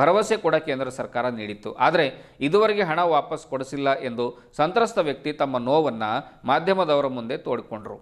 ಭರವಸೆ ಕೂಡ ಕೇಂದ್ರ ಸರ್ಕಾರ ನೀಡಿತ್ತು. ಆದರೆ ಇದುವರೆಗೆ ಹಣ ವಾಪಸ್ ಕೊಡಿಸಿಲ್ಲ ಎಂದು ಸಂತ್ರಸ್ತ ವ್ಯಕ್ತಿ ತಮ್ಮ ನೋವನ್ನು ಮಾಧ್ಯಮದವರ ಮುಂದೆ ತೋಡಿಕೊಂಡರು.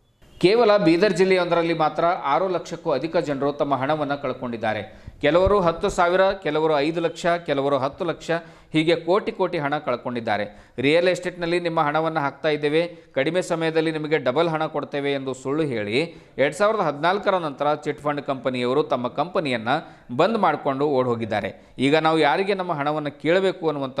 ಕೇವಲ ಬೀದರ್ ಜಿಲ್ಲೆಯೊಂದರಲ್ಲಿ ಮಾತ್ರ 6 ಲಕ್ಷಕ್ಕೂ ಅಧಿಕ ಜನರು ತಮ್ಮ ಹಣವನ್ನು ಕಳ್ಕೊಂಡಿದ್ದಾರೆ. ಕೆಲವರು 10,000, ಕೆಲವರು 5 ಲಕ್ಷ, ಕೆಲವರು 10 ಲಕ್ಷ, ಹೀಗೆ ಕೋಟಿ ಹಣ ಕಳ್ಕೊಂಡಿದ್ದಾರೆ. ರಿಯಲ್ ಎಸ್ಟೇಟ್ನಲ್ಲಿ ನಿಮ್ಮ ಹಣವನ್ನು ಹಾಕ್ತಾ ಇದ್ದೇವೆ, ಕಡಿಮೆ ಸಮಯದಲ್ಲಿ ನಿಮಗೆ ಡಬಲ್ ಹಣ ಕೊಡ್ತೇವೆ ಎಂದು ಸುಳ್ಳು ಹೇಳಿ 2014ರ ನಂತರ ಚಿಟ್ ಫಂಡ್ ಕಂಪನಿಯವರು ತಮ್ಮ ಕಂಪನಿಯನ್ನು ಬಂದ್ ಮಾಡಿಕೊಂಡು ಓಡಿ ಹೋಗಿದ್ದಾರೆ. ಈಗ ನಾವು ಯಾರಿಗೆ ನಮ್ಮ ಹಣವನ್ನು ಕೇಳಬೇಕು ಅನ್ನುವಂಥ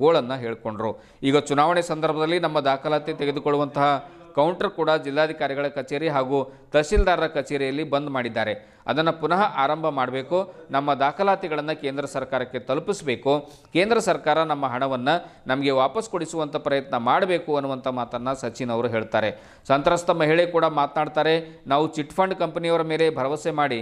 ಗೋಳನ್ನು ಹೇಳಿಕೊಂಡ್ರು. ಈಗ ಚುನಾವಣೆ ಸಂದರ್ಭದಲ್ಲಿ ನಮ್ಮ ದಾಖಲಾತಿ ತೆಗೆದುಕೊಳ್ಳುವಂತಹ ಕೌಂಟರ್ ಕೂಡ ಜಿಲ್ಲಾಧಿಕಾರಿಗಳ ಕಚೇರಿ ಹಾಗೂ ತಹಸೀಲ್ದಾರರ ಕಚೇರಿಯಲ್ಲಿ ಬಂದ್ ಮಾಡಿದ್ದಾರೆ. ಅದನ್ನು ಪುನಃ ಆರಂಭ ಮಾಡಬೇಕು, ನಮ್ಮ ದಾಖಲಾತಿಗಳನ್ನು ಕೇಂದ್ರ ಸರ್ಕಾರಕ್ಕೆ ತಲುಪಿಸಬೇಕು, ಕೇಂದ್ರ ಸರ್ಕಾರ ನಮ್ಮ ಹಣವನ್ನು ನಮಗೆ ವಾಪಸ್ ಕೊಡಿಸುವಂಥ ಪ್ರಯತ್ನ ಮಾಡಬೇಕು ಅನ್ನುವಂಥ ಮಾತನ್ನು ಸಚಿನ್ ಅವರು ಹೇಳ್ತಾರೆ. ಸಂತ್ರಸ್ತ ಮಹಿಳೆ ಕೂಡ ಮಾತನಾಡ್ತಾರೆ, ನಾವು ಚಿಟ್ ಫಂಡ್ ಕಂಪನಿಯವರ ಮೇಲೆ ಭರವಸೆ ಮಾಡಿ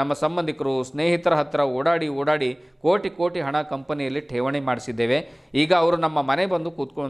ನಮ್ಮ ಸಂಬಂಧಿಕರು ಸ್ನೇಹಿತರ ಹತ್ತಿರ ಓಡಾಡಿ ಕೋಟಿ ಹಣ ಕಂಪನಿಯಲ್ಲಿ ಠೇವಣಿ ಮಾಡಿಸಿದ್ದೇವೆ. ಈಗ ಅವರು ನಮ್ಮ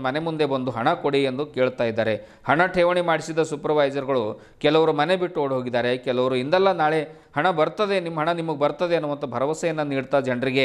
ಮನೆ ಮುಂದೆ ಬಂದು ಹಣ ಕೊಡಿ ಎಂದು ಕೇಳ್ತಾ ಇದ್ದಾರೆ. ಹಣ ಠೇವಣಿ ಮಾಡಿಸಿದ ಸೂಪರ್ವೈಸರ್ಗಳು ಕೆಲವರು ಮನೆ ಬಿಟ್ಟು ಓಡಿ ಹೋಗಿದ್ದಾರೆ, ಕೆಲವರು ಇಂದಲ್ಲ ನಾಳೆ ಹಣ ಬರ್ತದೆ, ನಿಮ್ಮ ಹಣ ನಿಮಗೆ ಬರ್ತದೆ ಅನ್ನುವಂಥ ಭರವಸೆಯನ್ನು ನೀಡ್ತಾ ಜನರಿಗೆ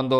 ಒಂದು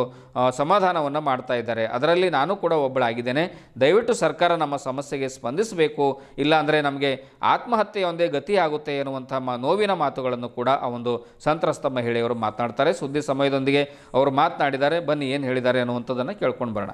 ಸಮಾಧಾನವನ್ನು ಮಾಡ್ತಾ ಇದ್ದಾರೆ. ಅದರಲ್ಲಿ ನಾನು ಕೂಡ ಒಬ್ಬಳಾಗಿದ್ದೇನೆ. ದಯವಿಟ್ಟು ಸರ್ಕಾರ ನಮ್ಮ ಸಮಸ್ಯೆಗೆ ಸ್ಪಂದಿಸಬೇಕು, ಇಲ್ಲಾಂದರೆ ನಮಗೆ ಆತ್ಮಹತ್ಯೆ ಒಂದೇ ಗತಿ ಆಗುತ್ತೆ ಎನ್ನುವಂಥ ನೋವಿನ ಮಾತುಗಳನ್ನು ಕೂಡ ಆ ಒಂದು ಸಂತ್ರಸ್ತ ಮಹಿಳೆಯವರು ಮಾತನಾಡ್ತಾರೆ. ಸುದ್ದಿ ಸಮಯದೊಂದಿಗೆ ಅವರು ಮಾತನಾಡಿದ್ದಾರೆ. ಬನ್ನಿ ಏನು ಹೇಳಿದ್ದಾರೆ ಅನ್ನುವಂಥದ್ದನ್ನು ಕೇಳ್ಕೊಂಡು ಬರೋಣ.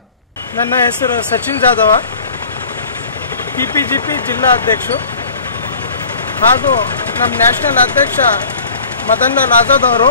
ನನ್ನ ಹೆಸರು ಸಚಿನ್ ಜಾಧವ, PPGP ಜಿಲ್ಲಾ ಅಧ್ಯಕ್ಷರು ಹಾಗೂ ನಮ್ಮ ನ್ಯಾಷನಲ್ ಅಧ್ಯಕ್ಷ ಮದನ್ ಲಾಲ್ ಆಜಾದ್ ಅವರು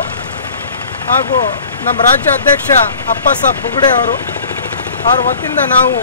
ಹಾಗೂ ನಮ್ಮ ರಾಜ್ಯ ಅಧ್ಯಕ್ಷ ಅಪ್ಪ ಸಾಬ್ ಬುಗ್ಡೆ ಅವರು ಅವ್ರ ವತಿಯಿಂದ ನಾವು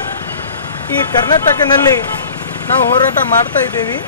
ಈ ಕರ್ನಾಟಕದಲ್ಲಿ ನಾವು ಹೋರಾಟ ಮಾಡ್ತಾ ಇದ್ದೀವಿ.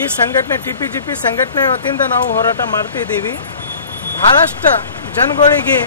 ಈ ಸಂಘಟನೆ TPGP ಸಂಘಟನೆ ವತಿಯಿಂದ ನಾವು ಹೋರಾಟ ಮಾಡ್ತಾ ಇದ್ದೀವಿ. ಬಹಳಷ್ಟು ಜನಗಳಿಗೆ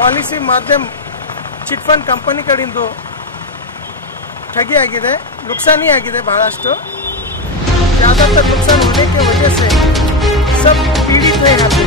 ಪಾಲಿಸಿ ಮಾಧ್ಯಮ ಚಿಟ್ ಫಂಡ್ ಕಂಪನಿ ಕಡೆಯಿಂದ ठगी आಗಿದೆ, नुकसानी आಗಿದೆ बहळಷ್ಟು. ज़्यादातर नुकसान होने की वजह से सब पीड़ित है यहाँ पे.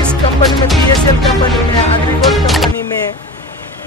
इस कंपनी में BSL कंपनी में, एग्रीगोल्ड कंपनी में,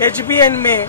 HBN में,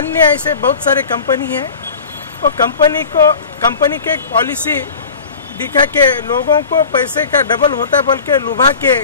अन्य ऐसे बहुत सारे कंपनी हैं. वो कंपनी के पॉलिसी दिखा के लोगों को पैसे का डबल होता बोल के लुभा के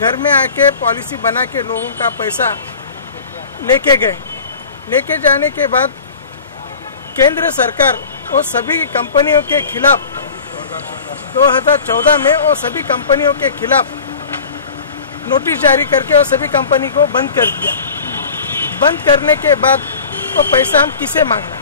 घर में आके पॉलिसी बना के लोगों का पैसा लेके गए. लेके जाने के बाद केंद्र सरकार वो सभी कंपनियों के खिलाफ 2014 में वो सभी कंपनियों के खिलाफ नोटिस जारी करके वो सभी कंपनी को बंद कर दिया. बंद करने के बाद वो पैसा हम किसे मांगना,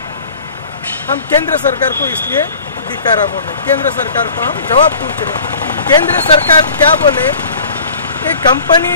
हम केंद्र सरकार को इसलिए धिक्कारा बोले. केंद्र सरकार को हम जवाब पूछ रहे. केंद्र सरकार क्या बोले कि कंपनी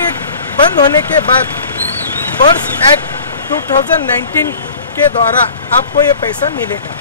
बंद होने के बाद बर्ड्स एक्ट 2019 के द्वारा आपको ये पैसा मिलेगा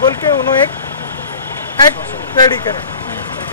बोल के उन्होंने एक एक्ट रेडी करे.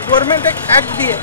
गवर्नमेंट एक एक्ट दिए,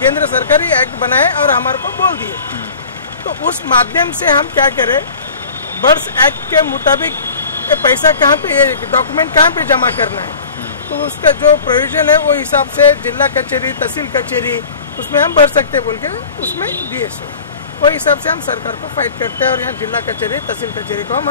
केंद्र सरकार ही एक्ट बनाए और हमारे को बोल दिए. तो उस माध्यम से हम क्या करें, बर्ड्स एक्ट के मुताबिक ये पैसा कहाँ पे, ये डॉक्यूमेंट कहाँ पे जमा करना है, तो उसका जो प्रोविजन है वो हिसाब से जिला कचेरी, तहसील कचेरी उसमें हम भर सकते बोल के उसमें दिए. वो हिसाब से हम सरकार को फाइट करते हैं और यहाँ जिला कचेरी, तहसील कचेरी को हम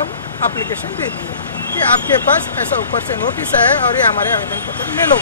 एप्लीकेशन दे दिए कि आपके पास ऐसा ऊपर से नोटिस आया और ये हमारे आवेदन पत्र ले लो.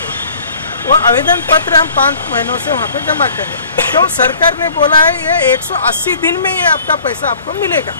वो आवेदन पत्र हम 5 महीनों से वहाँ पे जमा करें. क्यों सरकार ने बोला है ये 180 दिन में ये आपका पैसा आपको मिलेगा.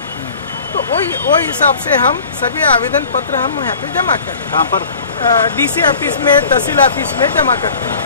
तो वो हिसाब से हम सभी आवेदन पत्र हम यहाँ पे जमा करें. कहाँ पर? DC ऑफिस में, तहसील ऑफिस में जमा करते हैं.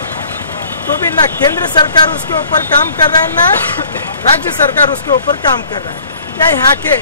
तो भी ना केंद्र सरकार उसके ऊपर काम कर रहा है, ना राज्य सरकार उसके ऊपर काम कर रहा है. क्या यहाँ के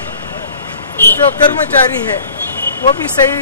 जो कर्मचारी है वो भी सही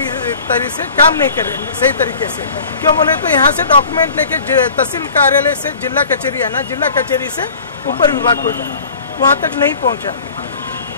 तरीके से काम नहीं कर रहे, सही तरीके से. क्यों बोले तो यहाँ से डॉक्यूमेंट लेके तहसील कार्यालय से जिला कचेरी है ना, जिला कचेरी से ऊपर विभाग को जाए, वहाँ तक नहीं पहुँचा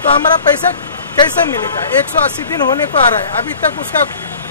तो हमारा पैसा कैसे मिलेगा. 180 दिन होने को आ रहा है, अभी तक उसका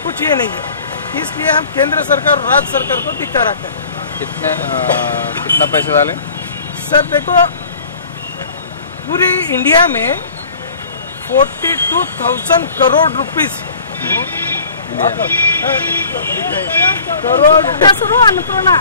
कुछ ये नहीं है. इसलिए हम केंद्र सरकार और राज्य सरकार को धिक्कारा करें. कितना पैसे डाले सर? देखो पूरी इंडिया में 42,000 करोड़ रुपीस करोड़. अन्नपूर्णा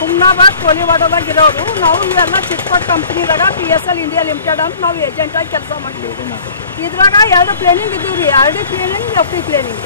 ಹುಮ್ನಾಬಾದ್ ಕೋಲಿವಾಡದಾಗ ಇರೋರು. ನಾವು ಇವೆಲ್ಲ ಚಿಟ್ಪಟ್ ಕಂಪ್ನಿದಾಗ PSL ಇಂಡಿಯಾ ಲಿಮಿಟೆಡ್ ಅಂತ ನಾವು ಏಜೆಂಟ್ ಆಗಿ ಕೆಲಸ ಮಾಡ್ತೀವಿ. ಇದ್ರಾಗ 2 ಪ್ಲೇನಿಂಗ್ ಇದ್ದೀವಿ ರೀ, RD ಪ್ಲೇನಿಂಗ್, FD ಪ್ಲೇನಿಂಗ್.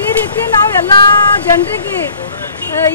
ಈ ರೀತಿ ನಾವು ಎಲ್ಲ ಜನರಿಗೆ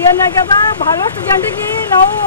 ಏನಾಗ್ಯದ, ಬಹಳಷ್ಟು ಜನರಿಗೆ ನಾವು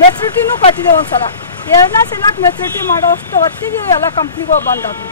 ಮೆಚುರಿಟಿನೂ ಕೊಟ್ಟಿದ್ದೇವೆ. ಒಂದ್ಸಲ 2ನೇ ಸಲಕ್ಕೆ ಮೆಚುರಿಟಿ ಮಾಡೋಷ್ಟು ಹೊತ್ತಿಗೆ ಎಲ್ಲ ಕಂಪ್ನಿಗಳು ಬಂದವು.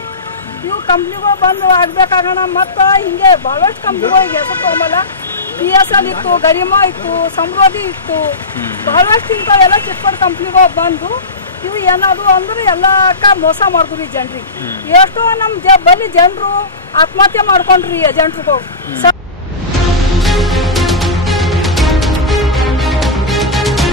ಇವು ಕಂಪ್ನಿಗಳು ಬಂದು ಆಗ್ಬೇಕಾಗೋಣ ಮತ್ತು ಹಿಂಗೆ ಭಾಳಷ್ಟು ಕಂಪ್ನಿಗಳಿಗೆ ಹೆಸರು ತೊಗೊಂಬಲ್ಲ. PSL ಇತ್ತು, ಗರಿಮಾ ಇತ್ತು, ಸಮೃದ್ಧಿ ಇತ್ತು, ಬಹಳಷ್ಟು ಇಂಥವೆಲ್ಲ ಚಿಟ್ಪಟ್ ಕಂಪ್ನಿಗಳು ಬಂದು ಇವು ಏನಾದ್ರು ಅಂದ್ರೆ ಎಲ್ಲಕ್ಕ ಮೋಸ ಮಾಡಿದ್ರಿ ಜನರಿಗೆ. ಎಷ್ಟೋ ನಮ್ಮ ಬಲ್ಲಿ ಜನರು ಆತ್ಮಹತ್ಯೆ ಮಾಡ್ಕೊಂಡ್ರಿ ಏಜೆಂಟ್ರುಗಳು.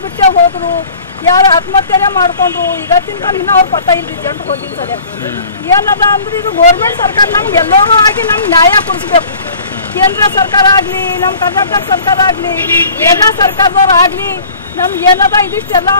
ಬಿಟ್ಟೆ ಹೋದ್ರು, ಯಾರು ಆತ್ಮಹತ್ಯೆ ಮಾಡ್ಕೊಂಡ್ರು. ಇವತ್ತಿನ ಕಾಲ ಇನ್ನೂ ಅವ್ರು ಪತ್ತ ಇಲ್ರಿ ಜನರು ಹೋಗಿಲ್ಲ ಸರಿ. ಏನದ ಅಂದ್ರೆ ಇದು ಗೌರ್ಮೆಂಟ್ ಸರ್ಕಾರ ನಮ್ಗೆ ಎಲ್ಲರೂ ಆಗಿ ನಮ್ಗೆ ನ್ಯಾಯ ಕೊಡಿಸ್ಬೇಕು. ಕೇಂದ್ರ ಸರ್ಕಾರ ಆಗಲಿ, ನಮ್ಮ ಕರ್ನಾಟಕ ಸರ್ಕಾರ ಆಗಲಿ, ಎಲ್ಲ ಸರ್ಕಾರದವ್ರು ಆಗಲಿ, ನಮ್ಗೆ ಏನದ ಇದಿಷ್ಟೆಲ್ಲ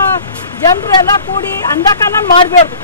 ಜನರು ಎಲ್ಲ ಕೂಡಿ ಅಂದಕನ ಮಾಡಬೇಕು,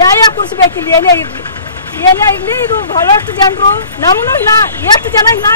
ನ್ಯಾಯ ಕೊಡಿಸ್ಬೇಕಿಲ್ಲ. ಏನೇ ಇರಲಿ ಇದು ಬಹಳಷ್ಟು ಜನರು ನಮಗೂ ಇಲ್ಲ, ಎಷ್ಟು ಜನ ಇಲ್ಲ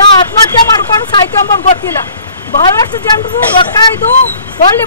ನಾವು ಆತ್ಮಹತ್ಯೆ ಮಾಡ್ಕೊಂಡು ಸಾಯ್ಕೊಂಬೋದು ಗೊತ್ತಿಲ್ಲ. ಬಹಳಷ್ಟು ಜನರು ರೊಕ್ಕ ಇದು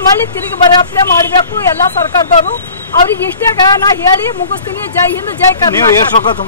ಮಳ್ಳಿ ತಿರುಗಿ ಅಪ್ಲೈ ಮಾಡಬೇಕು ಎಲ್ಲ ಸರ್ಕಾರದವರು. ಅವ್ರಿಗೆ ಇಷ್ಟೇ ನಾ ಹೇಳಿ ಮುಗಿಸ್ತೀನಿ. ಜೈ ಹಿಂದ್, ಜೈ ಕರ್ನಾಟಕ.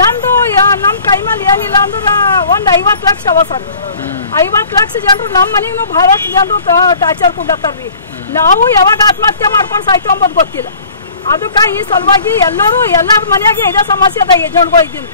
ನಂದು ನಮ್ಮ ಕೈ ಮೇಲೆ ಏನಿಲ್ಲ ಅಂದ್ರೆ ಒಂದು 50 ಲಕ್ಷ ಅವ ಸರ್. 50 ಲಕ್ಷ ಜನರು ನಮ್ಮ ಮನೆಗೂ ಬಹಳಷ್ಟು ಜನರು ಟಾರ್ಚರ್ ಕೊಡ್ತಾರ್ರಿ. ನಾವು ಯಾವಾಗ ಆತ್ಮಹತ್ಯೆ ಮಾಡ್ಕೊಂಡು ಸಾಯ್ಕೊಂಬೋದು ಗೊತ್ತಿಲ್ಲ. ಅದಕ್ಕೆ ಈ ಸಲುವಾಗಿ ಎಲ್ಲರ ಮನೆಯಾಗೆ ಇದೇ ಸಮಸ್ಯೆ ಅದ ಏಜೆಂಟ್ಗಳು ಇದ್ದೀನಿ.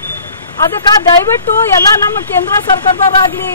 ಅದಕ್ಕೆ ದಯವಿಟ್ಟು ಎಲ್ಲ ನಮ್ಮ ಕೇಂದ್ರ ಸರ್ಕಾರದವ್ರಾಗ್ಲಿ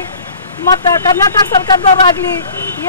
ಮತ್ತು ಕರ್ನಾಟಕ ಸರ್ಕಾರದವ್ರಾಗ್ಲಿ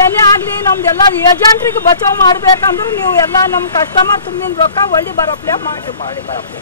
ಏನೇ ಆಗಲಿ ನಮ್ದೆಲ್ಲ ಏಜೆಂಟ್ರಿಗೆ ಬಚಾವ್ ಮಾಡ್ಬೇಕಂದ್ರೆ ನೀವು ಎಲ್ಲ ನಮ್ಮ ಕಸ್ಟಮರ್ ತುಂಬಿನ ರೊಕ್ಕ ಒಳ್ಳೆ ಬರಪ್ಲೆ ಮಾಡಿ ಬರಪ್ಲೆ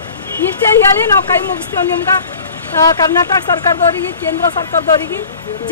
ಇಷ್ಟೇ ಹೇಳಿ ನಾವು ಕೈ ಮುಗಿಸ್ತೇವೆ ನಿಮ್ಗೆ. ಕರ್ನಾಟಕ ಸರ್ಕಾರದವರಿಗೆ, ಕೇಂದ್ರ ಸರ್ಕಾರದವರಿಗೆ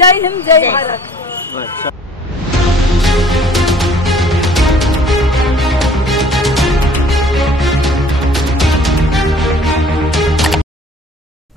ಜೈ ಹಿಂದ್, ಜೈ ಭಾರತ್.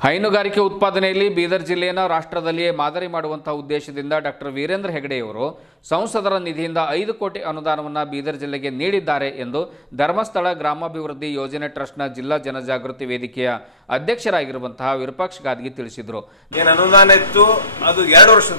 ಹೈನುಗಾರಿಕೆ ಉತ್ಪಾದನೆಯಲ್ಲಿ ಬೀದರ್ ಜಿಲ್ಲೆಯನ್ನು ರಾಷ್ಟ್ರದಲ್ಲಿಯೇ ಮಾದರಿ ಮಾಡುವಂತಹ ಉದ್ದೇಶದಿಂದ ಡಾಕ್ಟರ್ ವೀರೇಂದ್ರ ಹೆಗಡೆಯವರು ಸಂಸದರ ನಿಧಿಯಿಂದ 5 ಕೋಟಿ ಅನುದಾನವನ್ನು ಬೀದರ್ ಜಿಲ್ಲೆಗೆ ನೀಡಿದ್ದಾರೆ ಎಂದು ಧರ್ಮಸ್ಥಳ ಗ್ರಾಮಾಭಿವೃದ್ಧಿ ಯೋಜನೆ ಟ್ರಸ್ಟ್ನ ಜಿಲ್ಲಾ ಜನಜಾಗೃತಿ ವೇದಿಕೆಯ ಅಧ್ಯಕ್ಷರಾಗಿರುವಂತಹ ವಿರೂಪಾಕ್ಷ ಗಾದ್ಗಿ ತಿಳಿಸಿದರು. ಏನು ಅನುದಾನ ಇತ್ತು ಅದು 2 ವರ್ಷ,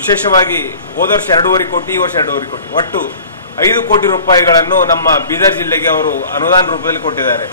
ವಿಶೇಷವಾಗಿ ಹೋದ ವರ್ಷ 2.5 ಕೋಟಿ, ಈ ವರ್ಷ 2.5 ಕೋಟಿ, ಒಟ್ಟು 5 ಕೋಟಿ ರೂಪಾಯಿಗಳನ್ನು ನಮ್ಮ ಬೀದರ್ ಜಿಲ್ಲೆಗೆ ಅವರು ಅನುದಾನ ರೂಪದಲ್ಲಿ ಕೊಟ್ಟಿದ್ದಾರೆ.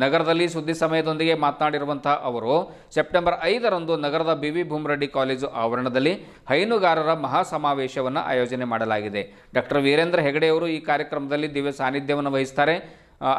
ನಗರದಲ್ಲಿ ಸುದ್ದಿ ಸಮಯದೊಂದಿಗೆ ಮಾತನಾಡಿರುವಂತಹ ಅವರು ಸೆಪ್ಟೆಂಬರ್ 5ರಂದು ನಗರದ BV ಭೂಮರೆಡ್ಡಿ ಕಾಲೇಜು ಆವರಣದಲ್ಲಿ ಹೈನುಗಾರರ ಮಹಾ ಸಮಾವೇಶವನ್ನು ಆಯೋಜನೆ ಮಾಡಲಾಗಿದೆ. ಡಾಕ್ಟರ್ ವೀರೇಂದ್ರ ಹೆಗಡೆಯವರು ಈ ಕಾರ್ಯಕ್ರಮದಲ್ಲಿ ದಿವ್ಯ ಸಾನ್ನಿಧ್ಯವನ್ನು ವಹಿಸುತ್ತಾರೆ.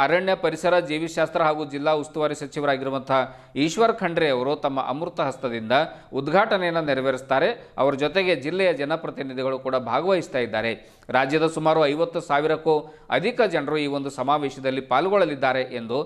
ಅರಣ್ಯ ಪರಿಸರ ಜೀವಿಶಾಸ್ತ್ರ ಹಾಗೂ ಜಿಲ್ಲಾ ಉಸ್ತುವಾರಿ ಸಚಿವರಾಗಿರುವಂತಹ ಈಶ್ವರ್ ಖಂಡ್ರೆ ಅವರು ತಮ್ಮ ಅಮೃತ ಹಸ್ತದಿಂದ ಉದ್ಘಾಟನೆಯನ್ನು ನೆರವೇರಿಸುತ್ತಾರೆ. ಅವರ ಜೊತೆಗೆ ಜಿಲ್ಲೆಯ ಜನಪ್ರತಿನಿಧಿಗಳು ಕೂಡ ಭಾಗವಹಿಸ್ತಾ ಇದ್ದಾರೆ. ರಾಜ್ಯದ ಸುಮಾರು 50,000ಕ್ಕೂ ಅಧಿಕ ಜನರು ಈ ಒಂದು ಸಮಾವೇಶದಲ್ಲಿ ಪಾಲ್ಗೊಳ್ಳಲಿದ್ದಾರೆ ಎಂದು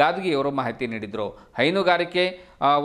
ಗಾದ್ಗಿಯವರು ಮಾಹಿತಿ ನೀಡಿದರು. ಹೈನುಗಾರಿಕೆ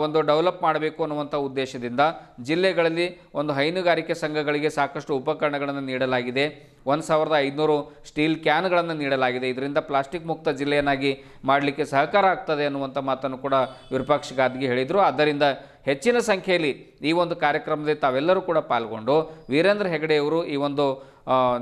ಒಂದು ಡೆವಲಪ್ ಮಾಡಬೇಕು ಅನ್ನುವಂಥ ಉದ್ದೇಶದಿಂದ ಜಿಲ್ಲೆಗಳಲ್ಲಿ ಒಂದು ಹೈನುಗಾರಿಕೆ ಸಂಘಗಳಿಗೆ ಸಾಕಷ್ಟು ಉಪಕರಣಗಳನ್ನು ನೀಡಲಾಗಿದೆ. 1,500 ಸ್ಟೀಲ್ ಕ್ಯಾನ್ಗಳನ್ನು ನೀಡಲಾಗಿದೆ. ಇದರಿಂದ ಪ್ಲಾಸ್ಟಿಕ್ ಮುಕ್ತ ಜಿಲ್ಲೆಯನ್ನಾಗಿ ಮಾಡಲಿಕ್ಕೆ ಸಹಕಾರ ಆಗ್ತದೆ ಅನ್ನುವಂಥ ಮಾತನ್ನು ಕೂಡ ವಿರೂಪಾಕ್ಷ ಗಾದ್ಗಿ ಹೇಳಿದರು. ಆದ್ದರಿಂದ ಹೆಚ್ಚಿನ ಸಂಖ್ಯೆಯಲ್ಲಿ ಈ ಒಂದು ಕಾರ್ಯಕ್ರಮದಲ್ಲಿ ತಾವೆಲ್ಲರೂ ಕೂಡ ಪಾಲ್ಗೊಂಡು ವೀರೇಂದ್ರ ಹೆಗಡೆಯವರು ಈ ಒಂದು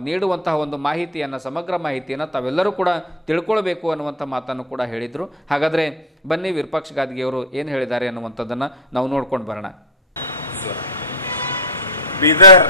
ನೀಡುವಂತಹ ಒಂದು ಮಾಹಿತಿಯನ್ನು, ಸಮಗ್ರ ಮಾಹಿತಿಯನ್ನು ತಾವೆಲ್ಲರೂ ಕೂಡ ತಿಳ್ಕೊಳ್ಬೇಕು ಅನ್ನುವಂಥ ಮಾತನ್ನು ಕೂಡ ಹೇಳಿದರು. ಹಾಗಾದರೆ ಬನ್ನಿ ವಿರೂಪಾಕ್ಷ ಗಾದ್ಗಿಯವರು ಏನು ಹೇಳಿದ್ದಾರೆ ಅನ್ನುವಂಥದ್ದನ್ನು ನಾವು ನೋಡ್ಕೊಂಡು ಬರೋಣ. ಬೀದರ್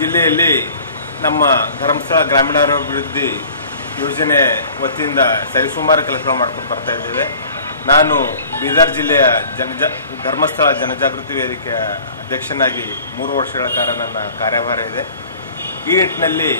ಜಿಲ್ಲೆಯಲ್ಲಿ ನಮ್ಮ ಧರ್ಮಸ್ಥಳ ಗ್ರಾಮೀಣಾಭಿವೃದ್ಧಿ ಯೋಜನೆ ವತಿಯಿಂದ ಸರಿಸುಮಾರು ಕೆಲಸಗಳು ಮಾಡ್ಕೊಂಡು ಬರ್ತಾ ಇದ್ದೇವೆ. ನಾನು ಬೀದರ್ ಜಿಲ್ಲೆಯ ಧರ್ಮಸ್ಥಳ ಜನಜಾಗೃತಿ ವೇದಿಕೆಯ ಅಧ್ಯಕ್ಷನಾಗಿ 3 ವರ್ಷಗಳ ಕಾಲ ನನ್ನ ಕಾರ್ಯಭಾರ ಇದೆ. ಈ ನಿಟ್ಟಿನಲ್ಲಿ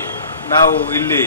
ನಾವು ಇಲ್ಲಿ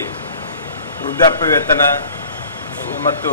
ವೃದ್ಧಾಪ್ಯ ವೇತನ ಮತ್ತು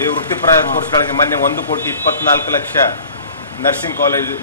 ಈ ವೃತ್ತಿಪರ ಕೋರ್ಸ್ಗಳಿಗೆ ಮೊನ್ನೆ 1,24 ಲಕ್ಷ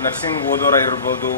ನರ್ಸಿಂಗ್ ಓದೋರ ಇರ್ಬೋದು,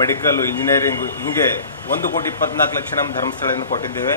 ಮೆಡಿಕಲ್, ಇಂಜಿನಿಯರಿಂಗ್, ಹಿಂಗೆ 1,24 ಲಕ್ಷ ನಮ್ಮ ಧರ್ಮಸ್ಥಳದಿಂದ ಕೊಟ್ಟಿದ್ದೇವೆ.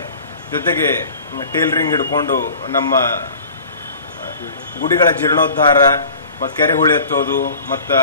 ಜೊತೆಗೆ ಟೇಲರಿಂಗ್ ಹಿಡ್ಕೊಂಡು ನಮ್ಮ ಗುಡಿಗಳ ಜೀರ್ಣೋದ್ಧಾರ ಮತ್ತು ಕೆರೆ ಹುಳಿ ಎತ್ತೋದು ಮತ್ತು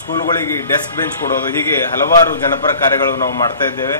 ಸ್ಕೂಲ್ಗಳಿಗೆ ಡೆಸ್ಕ್ ಬೆಂಚ್ ಕೊಡೋದು, ಹೀಗೆ ಹಲವಾರು ಜನಪರ ಕಾರ್ಯಗಳು ನಾವು ಮಾಡ್ತಾ ಇದ್ದೇವೆ.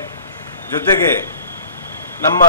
ಜೊತೆಗೆ ನಮ್ಮ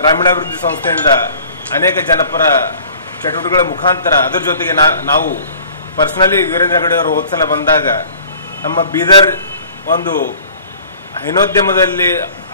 ಗ್ರಾಮೀಣಾಭಿವೃದ್ಧಿ ಸಂಸ್ಥೆಯಿಂದ ಅನೇಕ ಜನಪರ ಚಟುವಟಿಕೆಗಳ ಮುಖಾಂತರ ಅದರ ಜೊತೆಗೆ ನಾವು ಪರ್ಸನಲಿ ವೀರೇಂದ್ರ ಹೆಗಡೆ ಅವರು ಹೋದ್ಸಲ ಬಂದಾಗ ನಮ್ಮ ಬೀದರ್ ಒಂದು ಹೈನೋದ್ಯಮದಲ್ಲಿ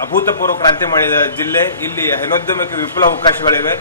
ಅಭೂತಪೂರ್ವ ಕ್ರಾಂತಿ ಮಾಡಿದ ಜಿಲ್ಲೆ. ಇಲ್ಲಿ ಹೈನೋದ್ಯಮಕ್ಕೆ ವಿಪುಲ ಅವಕಾಶಗಳಿವೆ.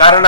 ಕಾರಣ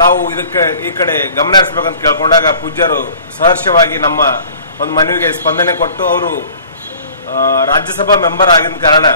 ತಾವು ಇದಕ್ಕೆ ಈ ಕಡೆ ಗಮನ ಹರಿಸಬೇಕಂತ ಕೇಳ್ಕೊಂಡಾಗ ಪೂಜ್ಯರು ಸಹರ್ಷವಾಗಿ ನಮ್ಮ ಒಂದು ಮನವಿಗೆ ಸ್ಪಂದನೆ ಕೊಟ್ಟು ಅವರು ರಾಜ್ಯಸಭಾ ಮೆಂಬರ್ ಆಗಿದ ಕಾರಣ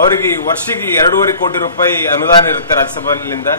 ಅವರಿಗೆ ವರ್ಷಿಗೆ 2.5 ಕೋಟಿ ರೂಪಾಯಿ ಅನುದಾನ ಇರುತ್ತೆ ರಾಜ್ಯಸಭೆಯಿಂದ.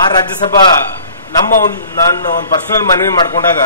ಆ ರಾಜ್ಯಸಭಾ ನಾನು ಒಂದು ಪರ್ಸನಲ್ ಮನವಿ ಮಾಡ್ಕೊಂಡಾಗ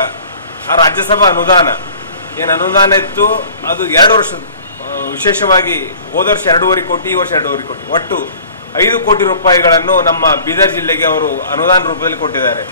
ಆ ರಾಜ್ಯಸಭಾ ಅನುದಾನ ಇತ್ತು ಅದು 2 ವರ್ಷ, ವಿಶೇಷವಾಗಿ ಹೋದ ವರ್ಷ 2.5 ಕೋಟಿ, ಈ ವರ್ಷ 2.5 ಕೋಟಿ, ಒಟ್ಟು 5 ಕೋಟಿ ರೂಪಾಯಿಗಳನ್ನು ನಮ್ಮ ಬೀದರ್ ಜಿಲ್ಲೆಗೆ ಅವರು ಅನುದಾನ ರೂಪದಲ್ಲಿ ಕೊಟ್ಟಿದ್ದಾರೆ.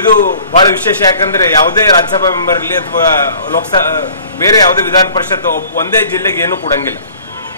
ಇದು ಬಹಳ ವಿಶೇಷ. ಯಾಕಂದ್ರೆ ಯಾವುದೇ ರಾಜ್ಯಸಭಾ ಮೆಂಬರ್ ಇರಲಿ ಅಥವಾ ಬೇರೆ ಯಾವುದೇ ವಿಧಾನ ಪರಿಷತ್ ಒಂದೇ ಜಿಲ್ಲೆಗೆ ಏನೂ ಕೊಡಂಗಿಲ್ಲ.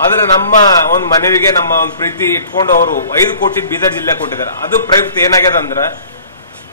ಆದ್ರೆ ನಮ್ಮ ಒಂದು ಮನವಿಗೆ ನಮ್ಮ ಒಂದು ಪ್ರೀತಿ ಇಟ್ಕೊಂಡು ಅವರು 5 ಕೋಟಿ ಬೀದರ್ ಜಿಲ್ಲೆ ಕೊಟ್ಟಿದ್ದಾರೆ. ಅದು ಪ್ರಯುಕ್ತ ಏನಾಗ್ಯದ ಅಂದ್ರ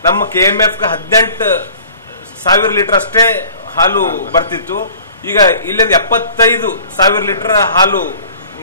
ನಮ್ಮ KMF 18,000 ಲೀಟರ್ ಅಷ್ಟೇ ಹಾಲು ಬರ್ತಿತ್ತು. ಈಗ ಇಲ್ಲಿಂದ 75,000 ಲೀಟರ್ ಹಾಲು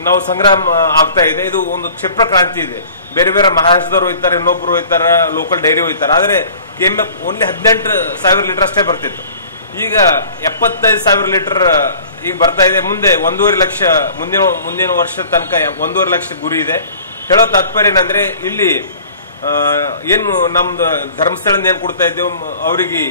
ನಾವು ಸಂಗ್ರಹ ಆಗ್ತಾ ಇದೆ. ಇದು ಒಂದು ಕ್ಷಿಪ್ರ ಕ್ರಾಂತಿ ಇದೆ. ಬೇರೆ ಬೇರೆ ಮಹಾರಾಷ್ಟ್ರದವರು ಹೋಯ್ತಾರೆ, ಇನ್ನೊಬ್ರು ಹೋಯ್ತಾರ, ಲೋಕಲ್ ಡೈರಿ ಹೋಯ್ತಾರೆ. ಆದ್ರೆ KMF ಓನ್ಲಿ 18,000 ಲೀಟರ್ ಅಷ್ಟೇ ಬರ್ತಿತ್ತು. ಈಗ 75,000 ಲೀಟರ್ ಈಗ ಬರ್ತಾ ಇದೆ. ಮುಂದೆ 1.5 ಲಕ್ಷ, ಮುಂದಿನ ವರ್ಷ ತನಕ 1.5 ಲಕ್ಷ ಗುರಿ ಇದೆ. ಹೇಳೋ ತಾತ್ಪರ್ಯ ಏನಂದ್ರೆ ಇಲ್ಲಿ ಏನು ನಮ್ದು ಧರ್ಮಸ್ಥಳದಿಂದ ಏನ್ ಕೊಡ್ತಾ ಇದ್ದೇವೆ ಅವರಿಗೆ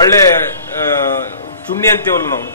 ಒಳ್ಳೆ ಚುಣ್ಣಿ ಅಂತೀವಲ್ಲ ನಾವು,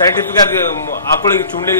ಸೈಂಟಿಫಿಕ್ ಆಗಿ ಆಕಳಿಗೆ ಚುಣ್ಣಿ,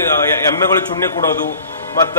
ಎಮ್ಮೆಗಳಿಗೆ ಚುಣ್ಣಿ ಕೊಡೋದು, ಮತ್ತ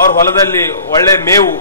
ಅವ್ರ ಹೊಲದಲ್ಲಿ ಒಳ್ಳೆ ಮೇವು,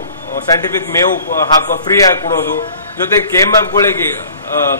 ಸೈಂಟಿಫಿಕ್ ಮೇವು ಹಾಕೋ ಫ್ರೀ ಆಗಿ ಕೊಡೋದು, ಜೊತೆಗೆ KMFಗಳಿಗೆ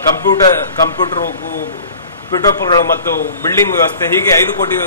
ಕಂಪ್ಯೂಟರ್ ಪೀಠೋಪಕರಣಗಳು ಮತ್ತು ಬಿಲ್ಡಿಂಗ್ ವ್ಯವಸ್ಥೆ, ಹೀಗೆ 5 ಕೋಟಿ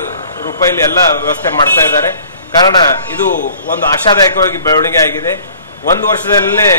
ರೂಪಾಯಿ ಎಲ್ಲ ವ್ಯವಸ್ಥೆ ಮಾಡ್ತಾ ಇದ್ದಾರೆ. ಕಾರಣ ಇದು ಒಂದು ಆಶಾದಾಯಕವಾಗಿ ಬೆಳವಣಿಗೆ ಆಗಿದೆ. 1 ವರ್ಷದಲ್ಲೇ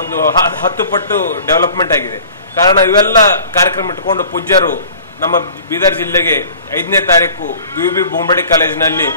ಒಂದು 10 ಪಟ್ಟು ಡೆವಲಪ್ಮೆಂಟ್ ಆಗಿದೆ. ಕಾರಣ ಇವೆಲ್ಲ ಕಾರ್ಯಕ್ರಮ ಇಟ್ಕೊಂಡು ಪೂಜ್ಯರು ನಮ್ಮ ಬೀದರ್ ಜಿಲ್ಲೆಗೆ 5ನೇ ತಾರೀಕು BUB ಬೊಂಬಡಿ ಕಾಲೇಜಿನಲ್ಲಿ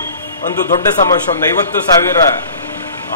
ಒಂದು ದೊಡ್ಡ ಸಮಾವೇಶ, ಒಂದು 50,000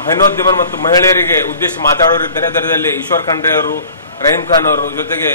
ಹೈನೋದ್ಯಮ ಮತ್ತು ಮಹಿಳೆಯರಿಗೆ ಉದ್ದೇಶ ಮಾತಾಡೋರಿದ್ದಾರೆ. ಅದರಲ್ಲಿ ಈಶ್ವರ್ ಖಂಡ್ರೆ ಅವರು, ರಹೀಂ ಖಾನ್ ಅವರು, ಜೊತೆಗೆ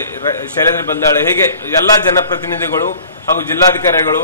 ಶೈಲೇಂದ್ರ ಬಲ್ದಾಳೆ, ಹೀಗೆ ಎಲ್ಲಾ ಜನಪ್ರತಿನಿಧಿಗಳು ಹಾಗೂ ಜಿಲ್ಲಾಧಿಕಾರಿಗಳು,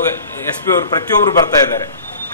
SP ಅವರು ಪ್ರತಿಯೊಬ್ಬರು ಬರ್ತಾ ಇದ್ದಾರೆ.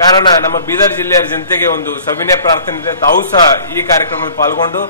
ಕಾರಣ ನಮ್ಮ ಬೀದರ್ ಜಿಲ್ಲೆಯ ಜನತೆಗೆ ಒಂದು ಸವಿನಯ ಪ್ರಾರ್ಥನೆ ಇದೆ. ತಾವು ಸಹ ಈ ಕಾರ್ಯಕ್ರಮದಲ್ಲಿ ಪಾಲ್ಗೊಂಡು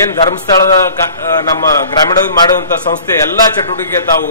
ಏನ್ ಧರ್ಮಸ್ಥಳದ ನಮ್ಮ ಗ್ರಾಮೀಣ ಮಾಡುವಂತಹ ಸಂಸ್ಥೆ ಎಲ್ಲಾ ಚಟುವಟಿಕೆಗೆ ತಾವು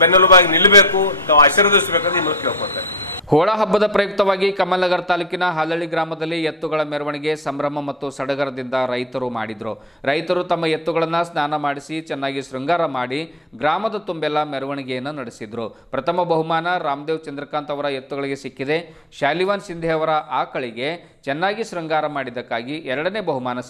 ಬೆನ್ನೆಲುಬಾಗಿ ನಿಲ್ಲಬೇಕು, ತಾವು ಆಶೀರ್ವದಿಸಬೇಕಂತ ಈ ಮೂಲಕ ಕೇಳ್ಕೊಳ್ತಾರೆ. ಹೋಳ ಹಬ್ಬದ ಪ್ರಯುಕ್ತವಾಗಿ ಕಮಲ್ನಗರ್ ತಾಲೂಕಿನ ಹಾಲಳ್ಳಿ ಗ್ರಾಮದಲ್ಲಿ ಎತ್ತುಗಳ ಮೆರವಣಿಗೆ ಸಂಭ್ರಮ ಮತ್ತು ಸಡಗರದಿಂದ ರೈತರು ಮಾಡಿದ್ರು. ರೈತರು ತಮ್ಮ ಎತ್ತುಗಳನ್ನು ಸ್ನಾನ ಮಾಡಿಸಿ ಚೆನ್ನಾಗಿ ಶೃಂಗಾರ ಮಾಡಿ ಗ್ರಾಮದ ತುಂಬೆಲ್ಲ ಮೆರವಣಿಗೆಯನ್ನು ನಡೆಸಿದ್ರು. ಪ್ರಥಮ ಬಹುಮಾನ ರಾಮದೇವ್ ಚಂದ್ರಕಾಂತ್ ಅವರ ಎತ್ತುಗಳಿಗೆ ಸಿಕ್ಕಿದೆ. ಶಾಲಿವಾನ್ ಸಿಂಧೆ ಅವರ ಆಕಳಿಗೆ ಚೆನ್ನಾಗಿ ಶೃಂಗಾರ ಮಾಡಿದ್ದಕ್ಕಾಗಿ 2ನೇ ಬಹುಮಾನ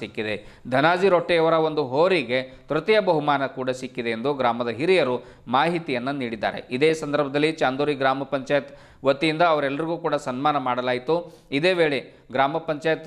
ಸಿಕ್ಕಿದೆ. ಧನಾಜಿ ರೊಟ್ಟೆಯವರ ಒಂದು ಹೋರಿಗೆ ತೃತೀಯ ಬಹುಮಾನ ಕೂಡ ಸಿಕ್ಕಿದೆ ಎಂದು ಗ್ರಾಮದ ಹಿರಿಯರು ಮಾಹಿತಿಯನ್ನು ನೀಡಿದ್ದಾರೆ. ಇದೇ ಸಂದರ್ಭದಲ್ಲಿ ಚಾಂದೂರಿ ಗ್ರಾಮ ಪಂಚಾಯತ್ ವತಿಯಿಂದ ಅವರೆಲ್ಲರಿಗೂ ಕೂಡ ಸನ್ಮಾನ ಮಾಡಲಾಯಿತು. ಇದೇ ವೇಳೆ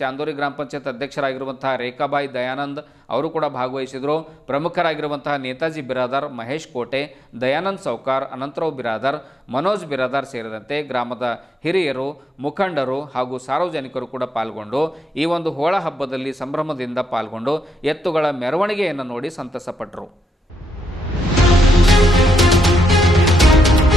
ಚಾಂದೂರಿ ಗ್ರಾಮ ಪಂಚಾಯತ್ ಅಧ್ಯಕ್ಷರಾಗಿರುವಂತಹ ರೇಖಾಬಾಯಿ ದಯಾನಂದ್ ಅವರು ಕೂಡ ಭಾಗವಹಿಸಿದರು. ಪ್ರಮುಖರಾಗಿರುವಂತಹ ನೇತಾಜಿ ಬಿರಾದಾರ್, ಮಹೇಶ್ ಕೋಟೆ, ದಯಾನಂದ್ ಸೌಕಾರ್, ಅನಂತರಾವ್ ಬಿರಾದಾರ್, ಮನೋಜ್ ಬಿರಾದಾರ್ ಸೇರಿದಂತೆ ಗ್ರಾಮದ ಹಿರಿಯರು, ಮುಖಂಡರು ಹಾಗೂ ಸಾರ್ವಜನಿಕರು ಕೂಡ ಪಾಲ್ಗೊಂಡು ಈ ಒಂದು ಹೋಳ ಹಬ್ಬದಲ್ಲಿ ಸಂಭ್ರಮದಿಂದ ಪಾಲ್ಗೊಂಡು ಎತ್ತುಗಳ ಮೆರವಣಿಗೆಯನ್ನು ನೋಡಿ ಸಂತಸಪಟ್ಟರು.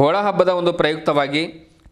ಹೋಳ ಹಬ್ಬದ ಒಂದು ಪ್ರಯುಕ್ತವಾಗಿ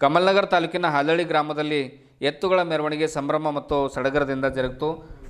ಕಮಲ್ನಗರ್ ತಾಲೂಕಿನ ಹಾಲಳ್ಳಿ ಗ್ರಾಮದಲ್ಲಿ ಎತ್ತುಗಳ ಮೆರವಣಿಗೆ ಸಂಭ್ರಮ ಮತ್ತು ಸಡಗರದಿಂದ ಜರುಗಿತು.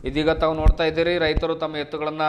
ಇದೀಗ ತಾವು ನೋಡ್ತಾ ಇದ್ದೀರಿ, ರೈತರು ತಮ್ಮ ಎತ್ತುಗಳನ್ನು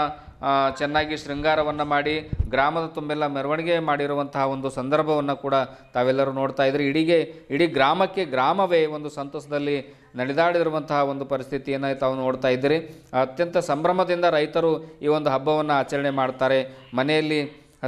ಚೆನ್ನಾಗಿ ಶೃಂಗಾರವನ್ನು ಮಾಡಿ ಗ್ರಾಮದ ತುಂಬೆಲ್ಲ ಮೆರವಣಿಗೆ ಮಾಡಿರುವಂತಹ ಒಂದು ಸಂದರ್ಭವನ್ನು ಕೂಡ ತಾವೆಲ್ಲರೂ ನೋಡ್ತಾ ಇದ್ದೀರಿ. ಇಡೀ ಗ್ರಾಮವೇ ಒಂದು ಸಂತಸದಲ್ಲಿ ನಡೆದಾಡಿರುವಂತಹ ಒಂದು ಪರಿಸ್ಥಿತಿಯನ್ನು ತಾವು ನೋಡ್ತಾ ಇದ್ದೀರಿ. ಅತ್ಯಂತ ಸಂಭ್ರಮದಿಂದ ರೈತರು ಈ ಒಂದು ಹಬ್ಬವನ್ನು ಆಚರಣೆ ಮಾಡ್ತಾರೆ. ಮನೆಯಲ್ಲಿ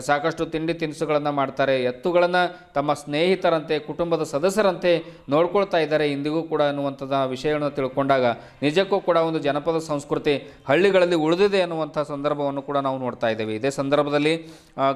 ಸಾಕಷ್ಟು ತಿಂಡಿ ತಿನಿಸುಗಳನ್ನು ಮಾಡ್ತಾರೆ. ಎತ್ತುಗಳನ್ನು ತಮ್ಮ ಸ್ನೇಹಿತರಂತೆ, ಕುಟುಂಬದ ಸದಸ್ಯರಂತೆ ನೋಡ್ಕೊಳ್ತಾ ಇದ್ದಾರೆ ಇಂದಿಗೂ ಕೂಡ ಅನ್ನುವಂಥದ್ದು ವಿಷಯಗಳನ್ನು ತಿಳ್ಕೊಂಡಾಗ ನಿಜಕ್ಕೂ ಕೂಡ ಒಂದು ಜನಪದ ಸಂಸ್ಕೃತಿ ಹಳ್ಳಿಗಳಲ್ಲಿ ಉಳಿದಿದೆ ಅನ್ನುವಂಥ ಸಂದರ್ಭವನ್ನು ಕೂಡ ನಾವು ನೋಡ್ತಾ ಇದ್ದೇವೆ. ಇದೇ ಸಂದರ್ಭದಲ್ಲಿ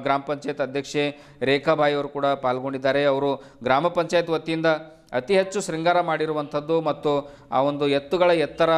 ಗ್ರಾಮ ಪಂಚಾಯತ್ ಅಧ್ಯಕ್ಷೆ ರೇಖಾಬಾಯಿ ಅವರು ಕೂಡ ಪಾಲ್ಗೊಂಡಿದ್ದಾರೆ. ಅವರು ಗ್ರಾಮ ಪಂಚಾಯತ್ ವತಿಯಿಂದ ಅತಿ ಹೆಚ್ಚು ಶೃಂಗಾರ ಮಾಡಿರುವಂಥದ್ದು ಮತ್ತು ಆ ಒಂದು ಎತ್ತುಗಳ ಎತ್ತರ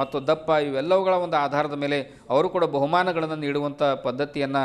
ಮತ್ತು ದಪ್ಪ ಇವೆಲ್ಲವುಗಳ ಒಂದು ಆಧಾರದ ಮೇಲೆ ಅವರು ಕೂಡ ಬಹುಮಾನಗಳನ್ನು ನೀಡುವಂಥ ಪದ್ಧತಿಯನ್ನು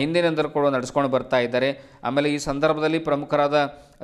ಹಿಂದಿನಿಂದಲೂ ಕೂಡ ನಡೆಸ್ಕೊಂಡು ಬರ್ತಾ ಇದ್ದಾರೆ. ಆಮೇಲೆ ಈ ಸಂದರ್ಭದಲ್ಲಿ ಪ್ರಮುಖರಾದ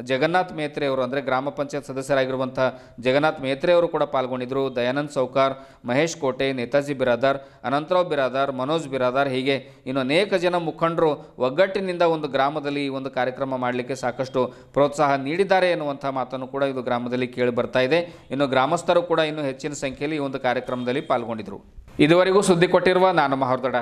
ಜಗನ್ನಾಥ್ ಮೇತ್ರೆ ಅವರು ಅಂದರೆ ಗ್ರಾಮ ಪಂಚಾಯತ್ ಸದಸ್ಯರಾಗಿರುವಂಥ ಜಗನ್ನಾಥ್ ಮೇತ್ರೆ ಅವರು ಕೂಡ ಪಾಲ್ಗೊಂಡಿದ್ದರು. ದಯಾನಂದ್ ಸೌಕಾರ್, ಮಹೇಶ್ ಕೋಟೆ, ನೇತಾಜಿ ಬಿರಾದಾರ್, ಅನಂತರಾವ್ ಬಿರಾದಾರ್, ಮನೋಜ್ ಬಿರಾದಾರ್, ಹೀಗೆ ಇನ್ನು ಅನೇಕ ಜನ ಮುಖಂಡರು ಒಗ್ಗಟ್ಟಿನಿಂದ ಒಂದು ಗ್ರಾಮದಲ್ಲಿ ಈ ಒಂದು ಕಾರ್ಯಕ್ರಮ ಮಾಡಲಿಕ್ಕೆ ಸಾಕಷ್ಟು ಪ್ರೋತ್ಸಾಹ ನೀಡಿದ್ದಾರೆ ಎನ್ನುವಂಥ ಮಾತನ್ನು ಕೂಡ ಇದು ಗ್ರಾಮದಲ್ಲಿ ಕೇಳಿ ಬರ್ತಾ ಇದೆ. ಇನ್ನು ಗ್ರಾಮಸ್ಥರು ಕೂಡ ಇನ್ನೂ ಹೆಚ್ಚಿನ ಸಂಖ್ಯೆಯಲ್ಲಿ ಈ ಒಂದು ಕಾರ್ಯಕ್ರಮದಲ್ಲಿ ಪಾಲ್ಗೊಂಡಿದ್ದರು. ಇದುವರೆಗೂ ಸುದ್ದಿ ಕೊಟ್ಟಿರುವ ನಾನು ಮಹರ್ದೊಡ್ಡ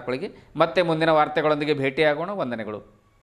ಆಕಳಿಗೆ ಮತ್ತೆ ಮುಂದಿನ ವಾರ್ತೆಗಳೊಂದಿಗೆ ಭೇಟಿಯಾಗೋಣ. ವಂದನೆಗಳು.